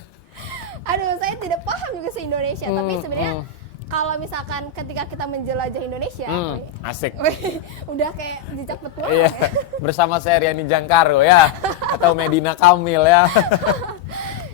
Aduh, saya tidak paham juga se-Indonesia, tapi sebenarnya kalau misalkan ketika kita menjelajah Indonesia, Asik. udah kayak jejak petualang Iya, ya. bersama saya Riani Jangkaro ya, atau Medina Kamil ya.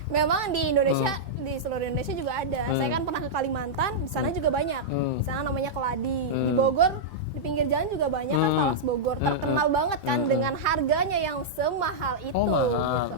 Memang di Indonesia, di seluruh Indonesia juga ada. Saya kan pernah ke Kalimantan, di sana juga banyak. Di sana namanya keladi. Di Bogor, di pinggir jalan juga banyak kan Tales Bogor. Terkenal banget kan dengan harganya yang semahal itu. Oh, mahal. Gitu.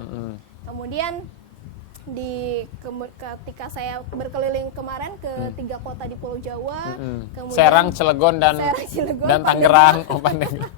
Kemudian ketika saya berkeliling kemarin ke 3 kota di Pulau Jawa, kemudian Serang, Cilegon dan Cilegon, Tangerang. Oh, Pandeglang.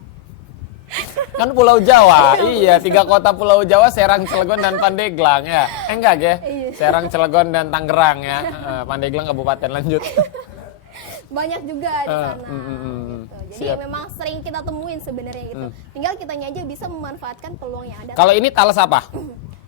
Kan Pulau Jawa, iya 3 kota Pulau Jawa, Serang, Cilegon dan Pandeglang ya. Enggak ya? Iya. Serang, Cilegon dan Tangerang ya. Pandeglang kabupaten, lanjut. Banyak juga di sana. Gitu. Jadi Siap. memang sering kita temuin sebenarnya gitu. Tinggal kitanya aja bisa memanfaatkan peluang yang ada. Kalau ini Tales apa?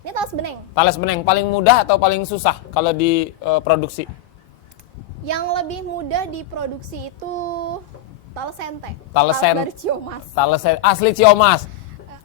Ini Tales Beneng. Tales Beneng paling mudah atau paling susah kalau diproduksi? Yang lebih mudah diproduksi itu Tales sente. Tales sente. dari Ciomas. Tales asli Ciomas.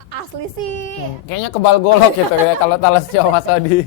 Asli sih. Kayaknya kebal golok gitu ya kalau Tales Ciomas di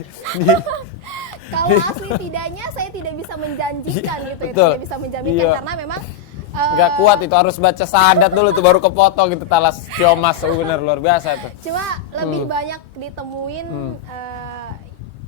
Kalau asli tidaknya saya tidak bisa menjanjikan gitu ya. Betul. Tidak bisa menjaminkan Iya. karena memang nggak kuat itu, harus baca syahadat dulu tuh baru kepotong gitu Tales Ciomas. Bener luar biasa tuh. cuma lebih banyak ditemuin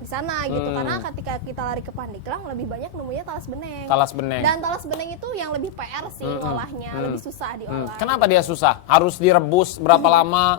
di sana gitu, karena ketika kita lari ke Pandeglang lebih banyak nemunya Tales Beneng. Tales Beneng. Dan Tales Beneng itu yang lebih PR sih ngolahnya, lebih susah diolah. Kenapa dia susah? Harus direbus berapa lama?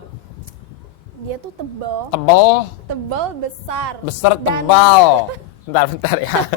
Dia tuh tebal, Tebel, besar. besar, dan tebal. Bentar ya.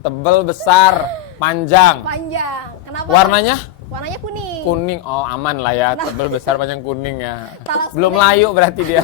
Tebel, besar, panjang. panjang. Kenapa? Warnanya? Warnanya kuning. Kuning. Oh, aman lah ya. Tebel, besar, panjang, kuning ya. Tales Belum Beneng. layu berarti dia.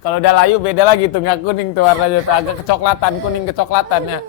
Kalau udah layu beda lagi tuh, nggak kuning tuh warnanya tuh, agak kecoklatan, kuning kecoklatan ya.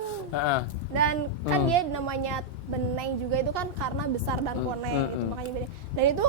Dan kan dia namanya beneng juga itu kan karena besar dan koneng gitu, makanya beda. Dan itu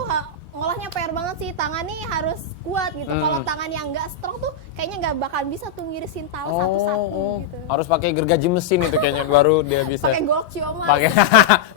ngolahnya PR banget sih, tangan nih harus kuat gitu. Kalau tangan yang nggak strong tuh kayaknya nggak bakal bisa tuh ngirisin Tales satu-satu gitu. Harus pakai gergaji mesin itu kayaknya baru dia bisa. Pakai golok Ciomas. Pakai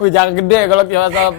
wih, jangan gede kalau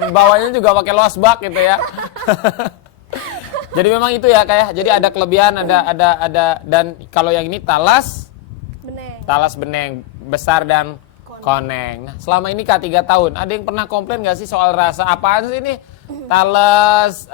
bawahnya juga pakai losbak gitu ya. Jadi memang itu ya kayak. Jadi ada kelebihan, ada dan kalau yang ini Tales Beneng besar dan koneng. Nah, selama ini Kak 3 tahun, ada yang pernah komplain nggak sih soal rasa? Apaan sih ini? Tales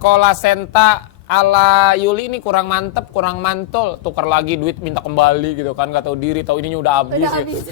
Colasenta ala Yuli ini kurang mantep, kurang mantul. Tukar lagi duit minta kembali gitu kan, nggak tahu diri, tahu ininya udah habis. Udah gitu. habis.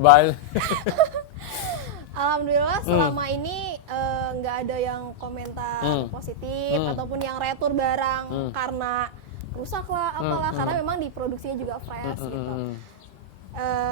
Banyak. Alhamdulillah selama ini nggak ada yang komentar positif ataupun yang retur barang karena rusak lah apalah, karena memang diproduksinya juga fresh gitu.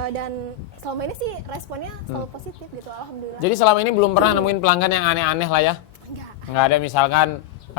Dan selama ini sih responnya selalu positif gitu, alhamdulillah. Jadi selama ini belum pernah nemuin pelanggan yang aneh-aneh lah ya? Enggak Nggak ada misalkan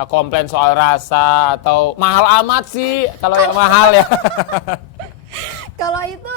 komplain soal rasa atau mahal amat sih kalau yang mahal ya. Kalau itu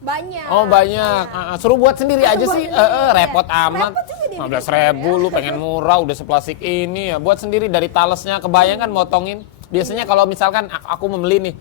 banyak. Oh banyak. Suruh buat sendiri aja sih. Repot amat. Repot juga dia 15.000 lu pengen murah udah seplastik ini ya. Buat sendiri dari talesnya, kebayang kan motongin. Biasanya kalau misalkan aku membeli nih,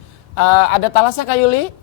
ada talasnya Kak Yuli?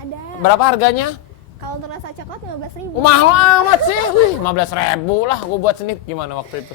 Ada. Berapa harganya? Kalau untuk rasa coklat 15.000. Mahal amat sih. Wih, 15.000 lah aku buat sendiri. Gimana waktu itu?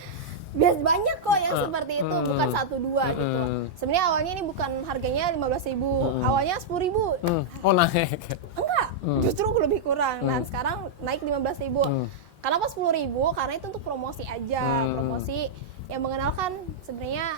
Biasa banyak kok yang seperti itu, bukan 1-2 gitu. Sebenarnya awalnya ini bukan harganya 15.000, awalnya 10.000. Oh naik. Enggak, justru lebih kurang. Nah sekarang naik 15.000. Kenapa 10.000? Karena itu untuk promosi aja, promosi yang mengenalkan sebenarnya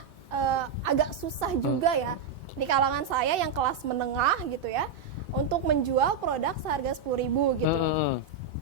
agak susah juga ya di kalangan saya yang kelas menengah gitu ya, untuk menjual produk seharga 10.000 gitu.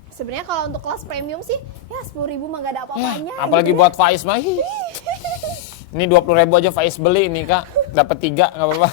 Sebenarnya kalau untuk kelas premium sih ya 10.000 mah gak ada apa-apanya. Apalagi gitu. buat Faiz mah. Ini 20.000 aja Faiz beli nih Kak, dapat 3 nggak apa-apa.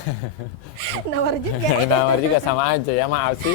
Nawar juga. Nawar juga sama aja ya, maaf sih.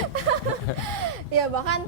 Ya bahkan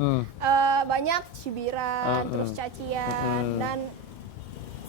banyak cibiran, terus cacian, dan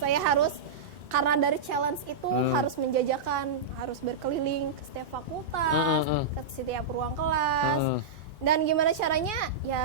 saya harus, karena dari challenge itu harus menjajakan, harus berkeliling ke setiap fakultas, ke setiap ruang kelas. Dan gimana caranya ya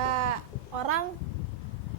orang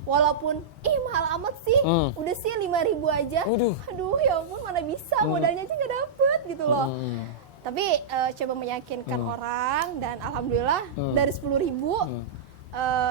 walaupun mahal amat sih, udah sih 5.000 aja. Aduh ya ampun, mana bisa, modalnya aja nggak dapet gitu loh. Tapi coba meyakinkan orang, dan alhamdulillah dari 10.000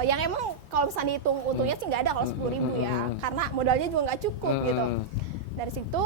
yang emang kalau misalnya dihitung untungnya sih nggak ada kalau 10.000 ya, karena modalnya juga nggak cukup gitu. Dari situ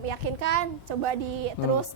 meyakinkan, coba terus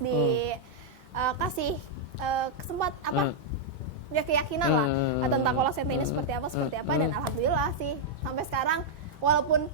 kasih ya keyakinan lah tentang Kola Senta ini seperti apa, dan alhamdulillah sih sampai sekarang walaupun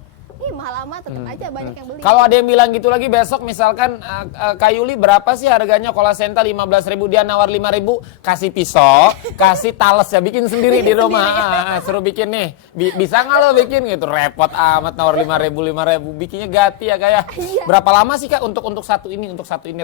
mahal amat tetap aja banyak yang beli. Kalau ada yang bilang gitu lagi besok misalkan Kak Yuli berapa sih harganya Kola Senta 15.000, dia nawar 5.000, kasih pisau, kasih talas ya, bikin sendiri di rumah. Suruh bikin nih. Bisa nggak lo bikin gitu? Repot amat nawar 5.000, bikinnya gati ya kayak. Berapa lama sih Kak untuk satu ini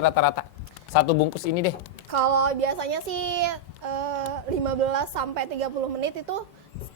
rata-rata? Satu bungkus ini deh. Kalau biasanya sih 15 sampai 30 menit itu,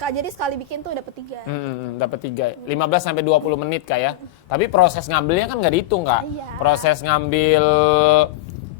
jadi sekali bikin tuh dapat 3. Dapat 3. 15 sampai 20 menit Kak ya. Tapi proses ngambilnya kan nggak dihitung Kak. Proses ngambil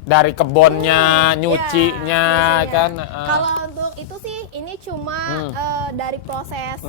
dari kebonnya, nyucinya kan. Kalau untuk itu sih ini cuma dari proses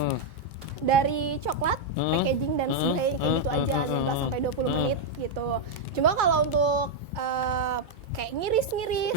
dari coklat, packaging dan sebagainya kayak gitu aja, 15 sampai 20 menit gitu. Cuma kalau untuk kayak ngiris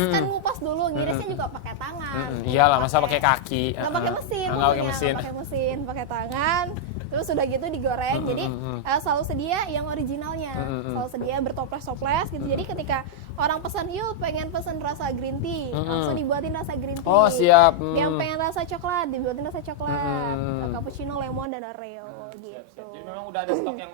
kan ngupas dulu, ngirisnya juga pakai tangan. Iyalah, masa pakai kaki. Nggak pakai mesin, pakai tangan. Terus udah gitu digoreng. Jadi selalu sedia yang originalnya, selalu sedia bertoples-toples gitu. Jadi ketika orang pesan, yuk pengen pesen rasa green tea, langsung dibuatin rasa green tea. Oh siap. Yang pengen rasa coklat, dibuatin rasa coklat. Cappuccino, lemon, dan oreo gitu. Jadi memang udah ada stok yang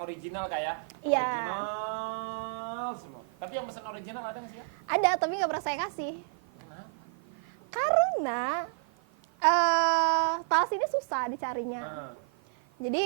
original Kak ya? Iya. Original semua. Tapi yang pesan original ada nggak sih ya? Ada, tapi nggak pernah saya kasih. Kenapa? Karena talas ini susah dicarinya. Jadi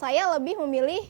saya lebih memilih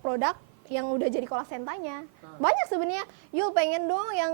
produk yang udah jadi Kola Sentanya. Banyak sebenarnya, yuk pengen dong yang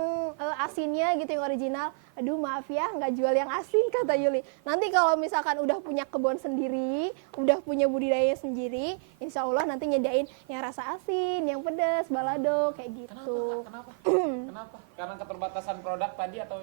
asinnya gitu, yang original. Aduh maaf ya, nggak jual yang asin kata Yuli. Nanti kalau misalkan udah punya kebun sendiri, udah punya budidaya sendiri, insya Allah nanti nyediain yang rasa asin, yang pedas, balado, kayak gitu. Kenapa? Kenapa? Karena keterbatasan produk tadi atau?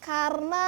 Karena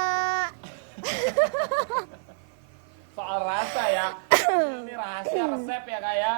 soal rasa ya. Ini rahasia resep ya Kak ya.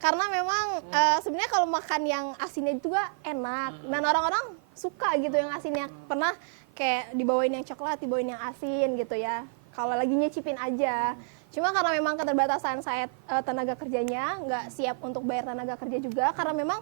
Karena memang sebenarnya kalau makan yang asinnya juga enak, dan orang-orang suka gitu yang asinnya. Pernah kayak dibawain yang coklat, dibawain yang asin gitu ya, kalau lagi nyicipin aja. Cuma karena memang keterbatasan saya tenaga kerjanya, nggak siap untuk bayar tenaga kerja juga, karena memang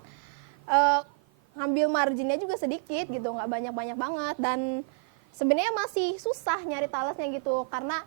ngambil marginnya juga sedikit gitu, nggak banyak-banyak banget. Dan sebenarnya masih susah nyari talasnya gitu, karena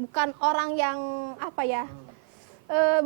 bukan orang yang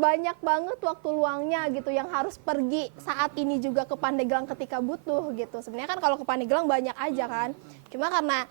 banyak banget waktu luangnya gitu yang harus pergi saat ini juga ke Pandeglang ketika butuh gitu. Sebenarnya kan kalau ke Pandeglang banyak aja kan. Cuma karena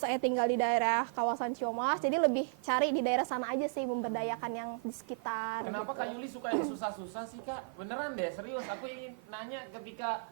saya tinggal di daerah kawasan Ciamas, jadi lebih cari di daerah sana aja sih, memberdayakan yang di sekitar. Kenapa gitu. Kak Yuli suka yang susah-susah sih Kak? Beneran deh, serius. Aku ingin nanya ketika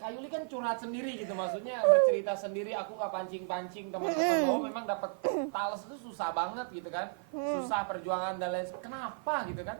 Kak Yuli kan curhat sendiri gitu, maksudnya bercerita sendiri, aku nggak pancing-pancing teman-teman bahwa memang dapat talas itu susah banget gitu kan, susah perjuangan dan lain sebagainya. Kenapa gitu kan?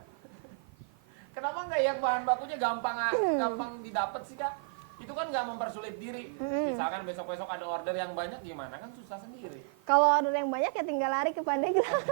Kenapa nggak yang bahan bakunya gampang didapat sih Kak? Itu kan nggak mempersulit diri. Misalkan besok-besok ada order yang banyak gimana, kan susah sendiri. Kalau order yang banyak ya tinggal lari ke Pandeglang.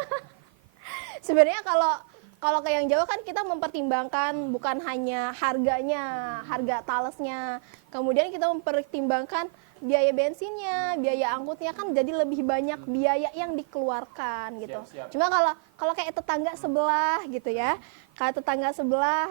Sebenarnya kalau kalau ke yang Jawa kan kita mempertimbangkan bukan hanya harganya, harga talesnya, kemudian kita mempertimbangkan biaya bensinnya, biaya angkutnya, kan jadi lebih banyak biaya yang dikeluarkan gitu. Siap. Cuma kalau kayak tetangga sebelah gitu ya, kalau tetangga sebelah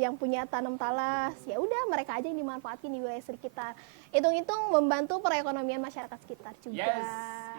yang punya tanam talas, ya udah mereka aja yang dimanfaatin di wilayah sekitar. Hitung-hitung membantu perekonomian masyarakat sekitar juga. Yes,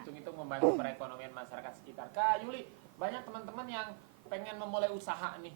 hitung-hitung membantu perekonomian masyarakat sekitar. Kak Yuli, banyak teman-teman yang pengen memulai usaha nih.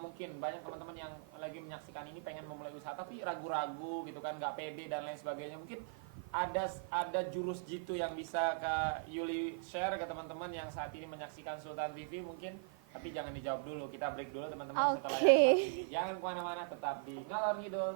Mungkin banyak teman-teman yang lagi menyaksikan ini pengen memulai usaha tapi ragu-ragu gitu kan, nggak pede dan lain sebagainya. Mungkin ada jurus jitu yang bisa Kak Yuli share ke teman-teman yang saat ini menyaksikan Sultan TV mungkin, tapi jangan dijawab dulu, kita break dulu teman-teman. Setelah ini jangan kemana-mana, tetap di Ngalor Ngidul.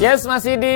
Yes, masih di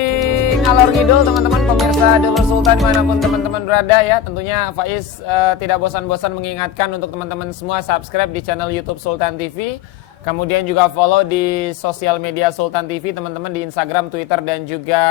Ngalor Ngidul teman-teman pemirsa Delor Sultan dimanapun teman-teman berada ya. Tentunya Faiz tidak bosan-bosan mengingatkan untuk teman-teman semua subscribe di channel YouTube Sultan TV. Kemudian juga follow di sosial media Sultan TV teman-teman, di Instagram, Twitter dan juga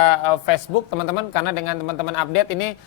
Facebook teman-teman. Karena dengan teman-teman update ini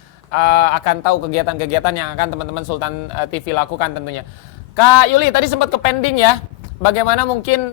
akan tahu kegiatan-kegiatan yang akan teman-teman Sultan TV lakukan tentunya. Kak Yuli tadi sempat ke pending ya. Bagaimana mungkin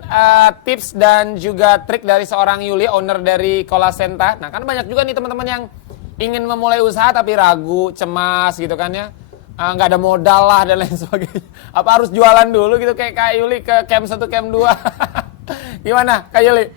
tips dan juga trik dari seorang Yuli, owner dari Kolasenta. Nah kan banyak juga nih teman-teman yang ingin memulai usaha tapi ragu, cemas gitu kan ya. Nggak ada modal lah dan lain sebagainya. Apa harus jualan dulu gitu kayak Kak Yuli ke camp 1, camp 2. Gimana Kak Yuli?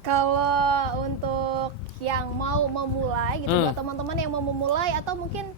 Kalau untuk yang mau memulai gitu, buat teman-teman yang mau memulai atau mungkin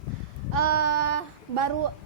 baru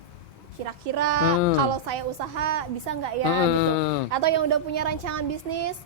kira-kira kalau saya usaha bisa nggak ya gitu, atau yang udah punya rancangan bisnis,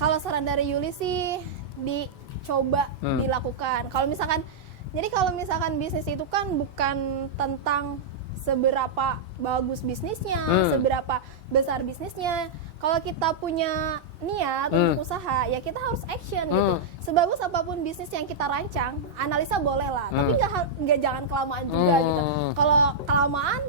kalau saran dari Yuli sih dicoba dilakukan. Kalau misalkan bisnis itu kan bukan tentang seberapa bagus bisnisnya, seberapa besar bisnisnya. Kalau kita punya niat untuk usaha, ya kita harus action gitu. Sebagus apapun bisnis yang kita rancang, analisa boleh lah, tapi nggak jangan kelamaan juga gitu. Kalau kelamaan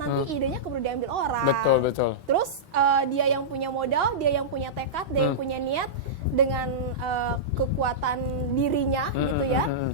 nanti idenya keburu diambil orang. Betul. Terus dia yang punya modal, dia yang punya tekad, dia yang punya niat dengan kekuatan dirinya gitu ya.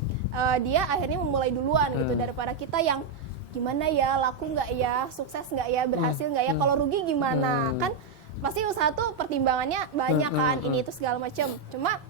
Dia akhirnya memulai duluan gitu daripada kita yang gimana ya, laku nggak ya, sukses nggak ya, berhasil nggak ya, kalau rugi gimana. Kan pasti usaha tuh pertimbangannya banyak kan, ini itu segala macam. Cuma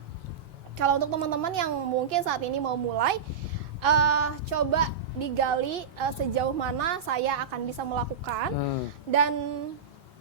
kalau untuk teman-teman yang mungkin saat ini mau mulai, coba digali sejauh mana saya akan bisa melakukan dan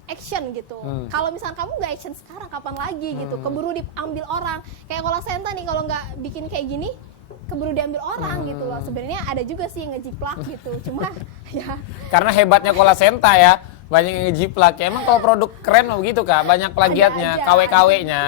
action gitu. Kalau misalnya kamu nggak action sekarang, kapan lagi gitu? Keburu diambil orang. Kayak Kolasenta nih, kalau nggak bikin kayak gini, keburu diambil orang gitu loh. Sebenarnya ada juga sih yang ngejiplak gitu. Cuma ya. Karena hebatnya Kolasenta ya, banyak yang ngejiplak. Ya, emang kalau produk keren begitu Kak, banyak plagiatnya, KW-KW-nya.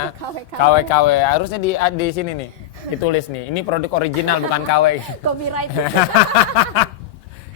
KW. Harusnya di sini nih, ditulis nih, ini produk original bukan KW. Copyright.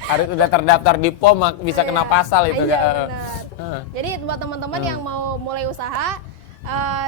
Harus udah terdaftar di POM, bisa kena pasal itu Kak. Jadi buat teman-teman yang mau mulai usaha,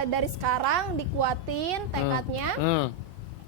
dari sekarang dikuatin tekadnya.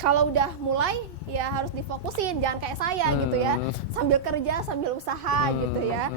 Kalau udah mulai ya harus difokusin, jangan kayak saya gitu ya, sambil kerja sambil usaha gitu ya.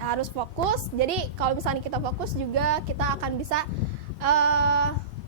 Harus fokus. Jadi kalau misalnya kita fokus juga, kita akan bisa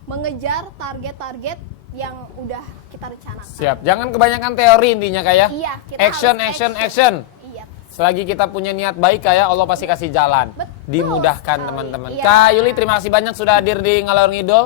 mengejar target-target yang udah kita rencanakan. Siap. Jangan kebanyakan teori intinya Kak ya. Iya, kita Action, harus action. Iya. Selagi kita punya niat baik Kak ya, Allah pasti kasih jalan. Betul Dimudahkan sekali. teman-teman. Iya. Kak Yuli, terima kasih banyak sudah hadir di Ngalor Ngidul.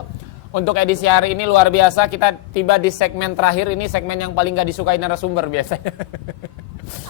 Untuk edisi hari ini luar biasa, kita tiba di segmen terakhir. Ini segmen yang paling gak disukai narasumber biasanya.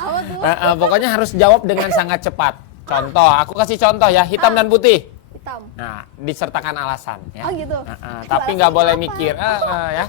Apa tuh? Pokoknya harus jawab dengan sangat cepat. Contoh, aku kasih contoh ya, hitam dan putih. Hitam. Nah, disertakan alasan ya. Oh gitu. Tapi nggak boleh mikir. Ya.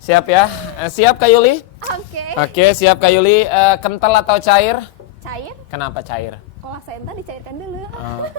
Siap ya. Siap Kak Yuli? Oke. Oke, siap Kak Yuli. Kental atau cair? Cair. Kenapa cair? Kolasenta dicairkan dulu.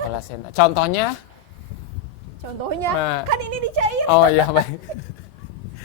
Kolasenta. Contohnya? Contohnya, kan ini dicair. Oh iya baik.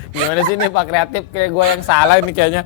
Gimana sih ini Pak Kreatif? Kayak gue yang salah ini kayaknya.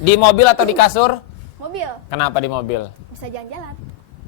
Di mobil atau di kasur? Mobil. Kenapa di mobil? Bisa jalan-jalan.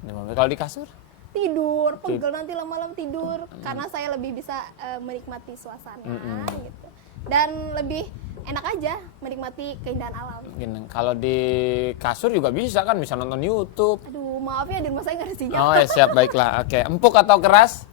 Di mobil. Kalau di kasur? Tidur, pegel nanti lama-lama tidur. Karena saya lebih bisa menikmati suasana gitu. Dan lebih enak aja menikmati keindahan alam. Gini, kalau di kasur juga bisa kan, bisa nonton YouTube. Aduh, maaf ya di rumah saya nggak ada sinyal. Oh ya siap, baiklah. Oke, empuk atau keras?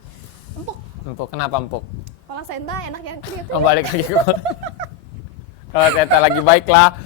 Empuk. Empuk, kenapa empuk? Kolasenta enak yang kriuk. Balik lagi ke kalau ternyata lagi baiklah.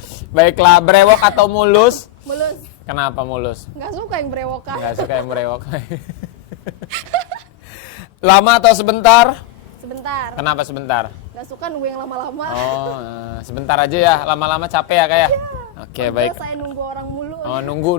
Brewok atau mulus? Mulus. Kenapa mulus? Nggak suka yang berewokan. Nggak suka yang brewok. Lama atau sebentar? Sebentar. Kenapa sebentar? Nggak suka nunggu yang lama-lama. Oh, sebentar aja ya. Lama-lama capek ya kayak. Oke, baik. Saya nunggu orang mulu. Oh, nunggu.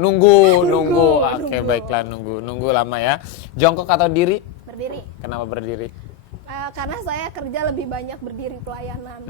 Oke, baiklah nunggu lama ya. Jongkok atau diri? Berdiri. Kenapa berdiri? Karena saya kerja lebih banyak berdiri pelayanan.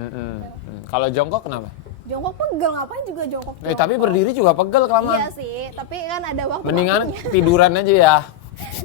Kalau jongkok kenapa? Jongkok pegel, ngapain juga jongkok? Tapi berdiri juga pegel kelamaan. Iya sih, tapi kan ada waktu. Mendingan tiduran aja ya.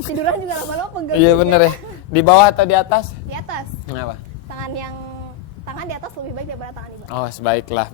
Tiduran juga lama-lama pegel. Iya bener ya. Di bawah atau di atas? Di atas. Kenapa? Tangan di atas lebih baik daripada tangan di bawah. Oh,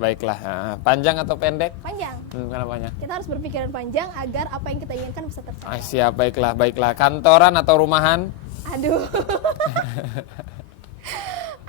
baiklah. Panjang atau pendek? Panjang. Kenapa panjang? Kita harus berpikiran panjang agar apa yang kita inginkan bisa tercapai. Siap, baiklah. Kantoran atau rumahan? Aduh.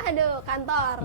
Aduh, kantor.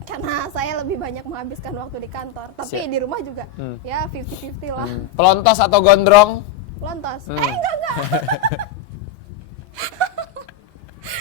Karena saya lebih banyak menghabiskan waktu di kantor. Tapi Siap. di rumah juga. Ya 50-50 lah. Pelontos atau gondrong? Lontos. Enggak.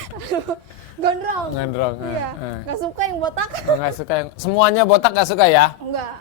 Aduh, gondrong. Iya. Nggak suka yang botak. Nggak suka yang semuanya botak nggak suka ya? Enggak.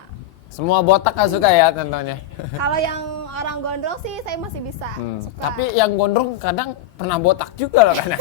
Semua botak nggak suka ya contohnya. Kalau yang orang gondrong sih saya masih bisa. Suka. Tapi yang gondrong kadang pernah botak juga loh kadang.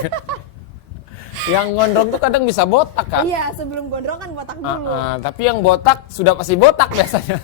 Yang gondrong tuh kadang bisa botak kan? Iya, sebelum gondrong kan botak dulu. Tapi yang botak sudah pasti botak biasanya.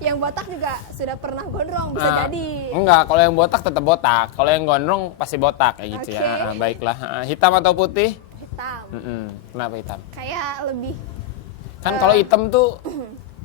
Yang botak juga sudah pernah gondrong, bisa jadi. Enggak, kalau yang botak tetap botak. Kalau yang gondrong pasti botak kayak gitu ya. Baiklah. Hitam atau putih? Hitam. Kenapa hitam? Kayak lebih. Kan kalau hitam tuh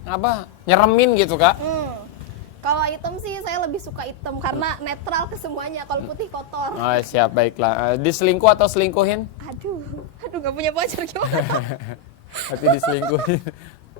apa? Nyeremin gitu Kak. Kalau hitam sih saya lebih suka hitam karena netral ke semuanya. Kalau putih kotor. Oh, siap, baiklah. Diselingkuh atau selingkuhin? Aduh, nggak punya pacar gimana? Berarti diselingkuhin.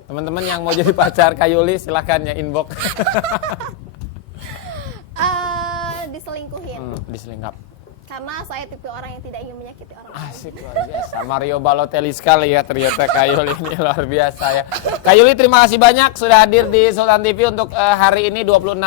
Teman-teman yang mau jadi pacar Kak Yuli silahkan ya inbox. Diselingkuhin. Diselingkuh. Karena saya tipe orang yang tidak ingin menyakiti orang lain. Asik, luar biasa. Mario Balotelli sekali ya ternyata Kak Yuli ini luar biasa ya. Kak Yuli terima kasih banyak sudah hadir di Sultan TV untuk hari ini 26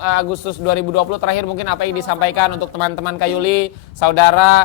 Agustus 2020. Terakhir mungkin apa yang disampaikan untuk teman-teman Kak Yuli, saudara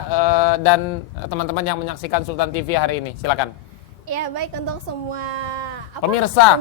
dan teman-teman yang menyaksikan Sultan TV hari ini. Silakan. Ya baik untuk semua pemirsa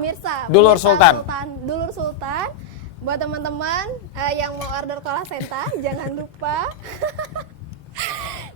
Dulur Sultan. Dulur Sultan. Buat teman-teman yang mau order kolasenta, jangan lupa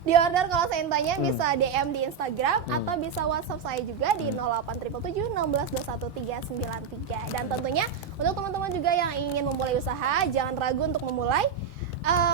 di order kolasentanya bisa DM di Instagram atau bisa WhatsApp saya juga di 087716213393. Dan tentunya untuk teman-teman juga yang ingin memulai usaha, jangan ragu untuk memulai.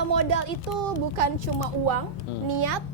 Modal itu bukan cuma uang, niat,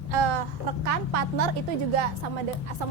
rekan, partner itu juga sama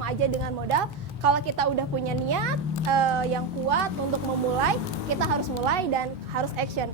aja dengan modal. Kalau kita udah punya niat yang kuat untuk memulai, kita harus mulai dan harus action.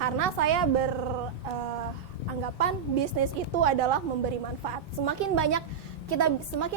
Karena saya beranggapan bisnis itu adalah memberi manfaat. Semakin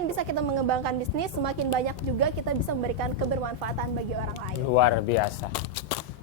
bisa kita mengembangkan bisnis, semakin banyak juga kita bisa memberikan kebermanfaatan bagi orang lain. Luar biasa.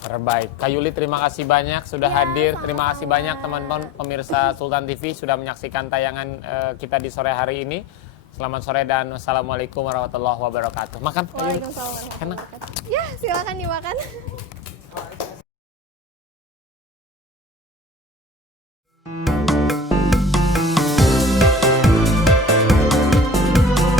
Terbaik. Kak Yuli terima kasih banyak sudah hadir. Terima kasih banyak teman-teman pemirsa Sultan TV sudah menyaksikan tayangan kita di sore hari ini. Selamat sore dan wassalamualaikum warahmatullahi wabarakatuh. Makan Kak Yuli. Waalaikumsalam warahmatullahi Enak. wabarakatuh. Ya, silakan dimakan.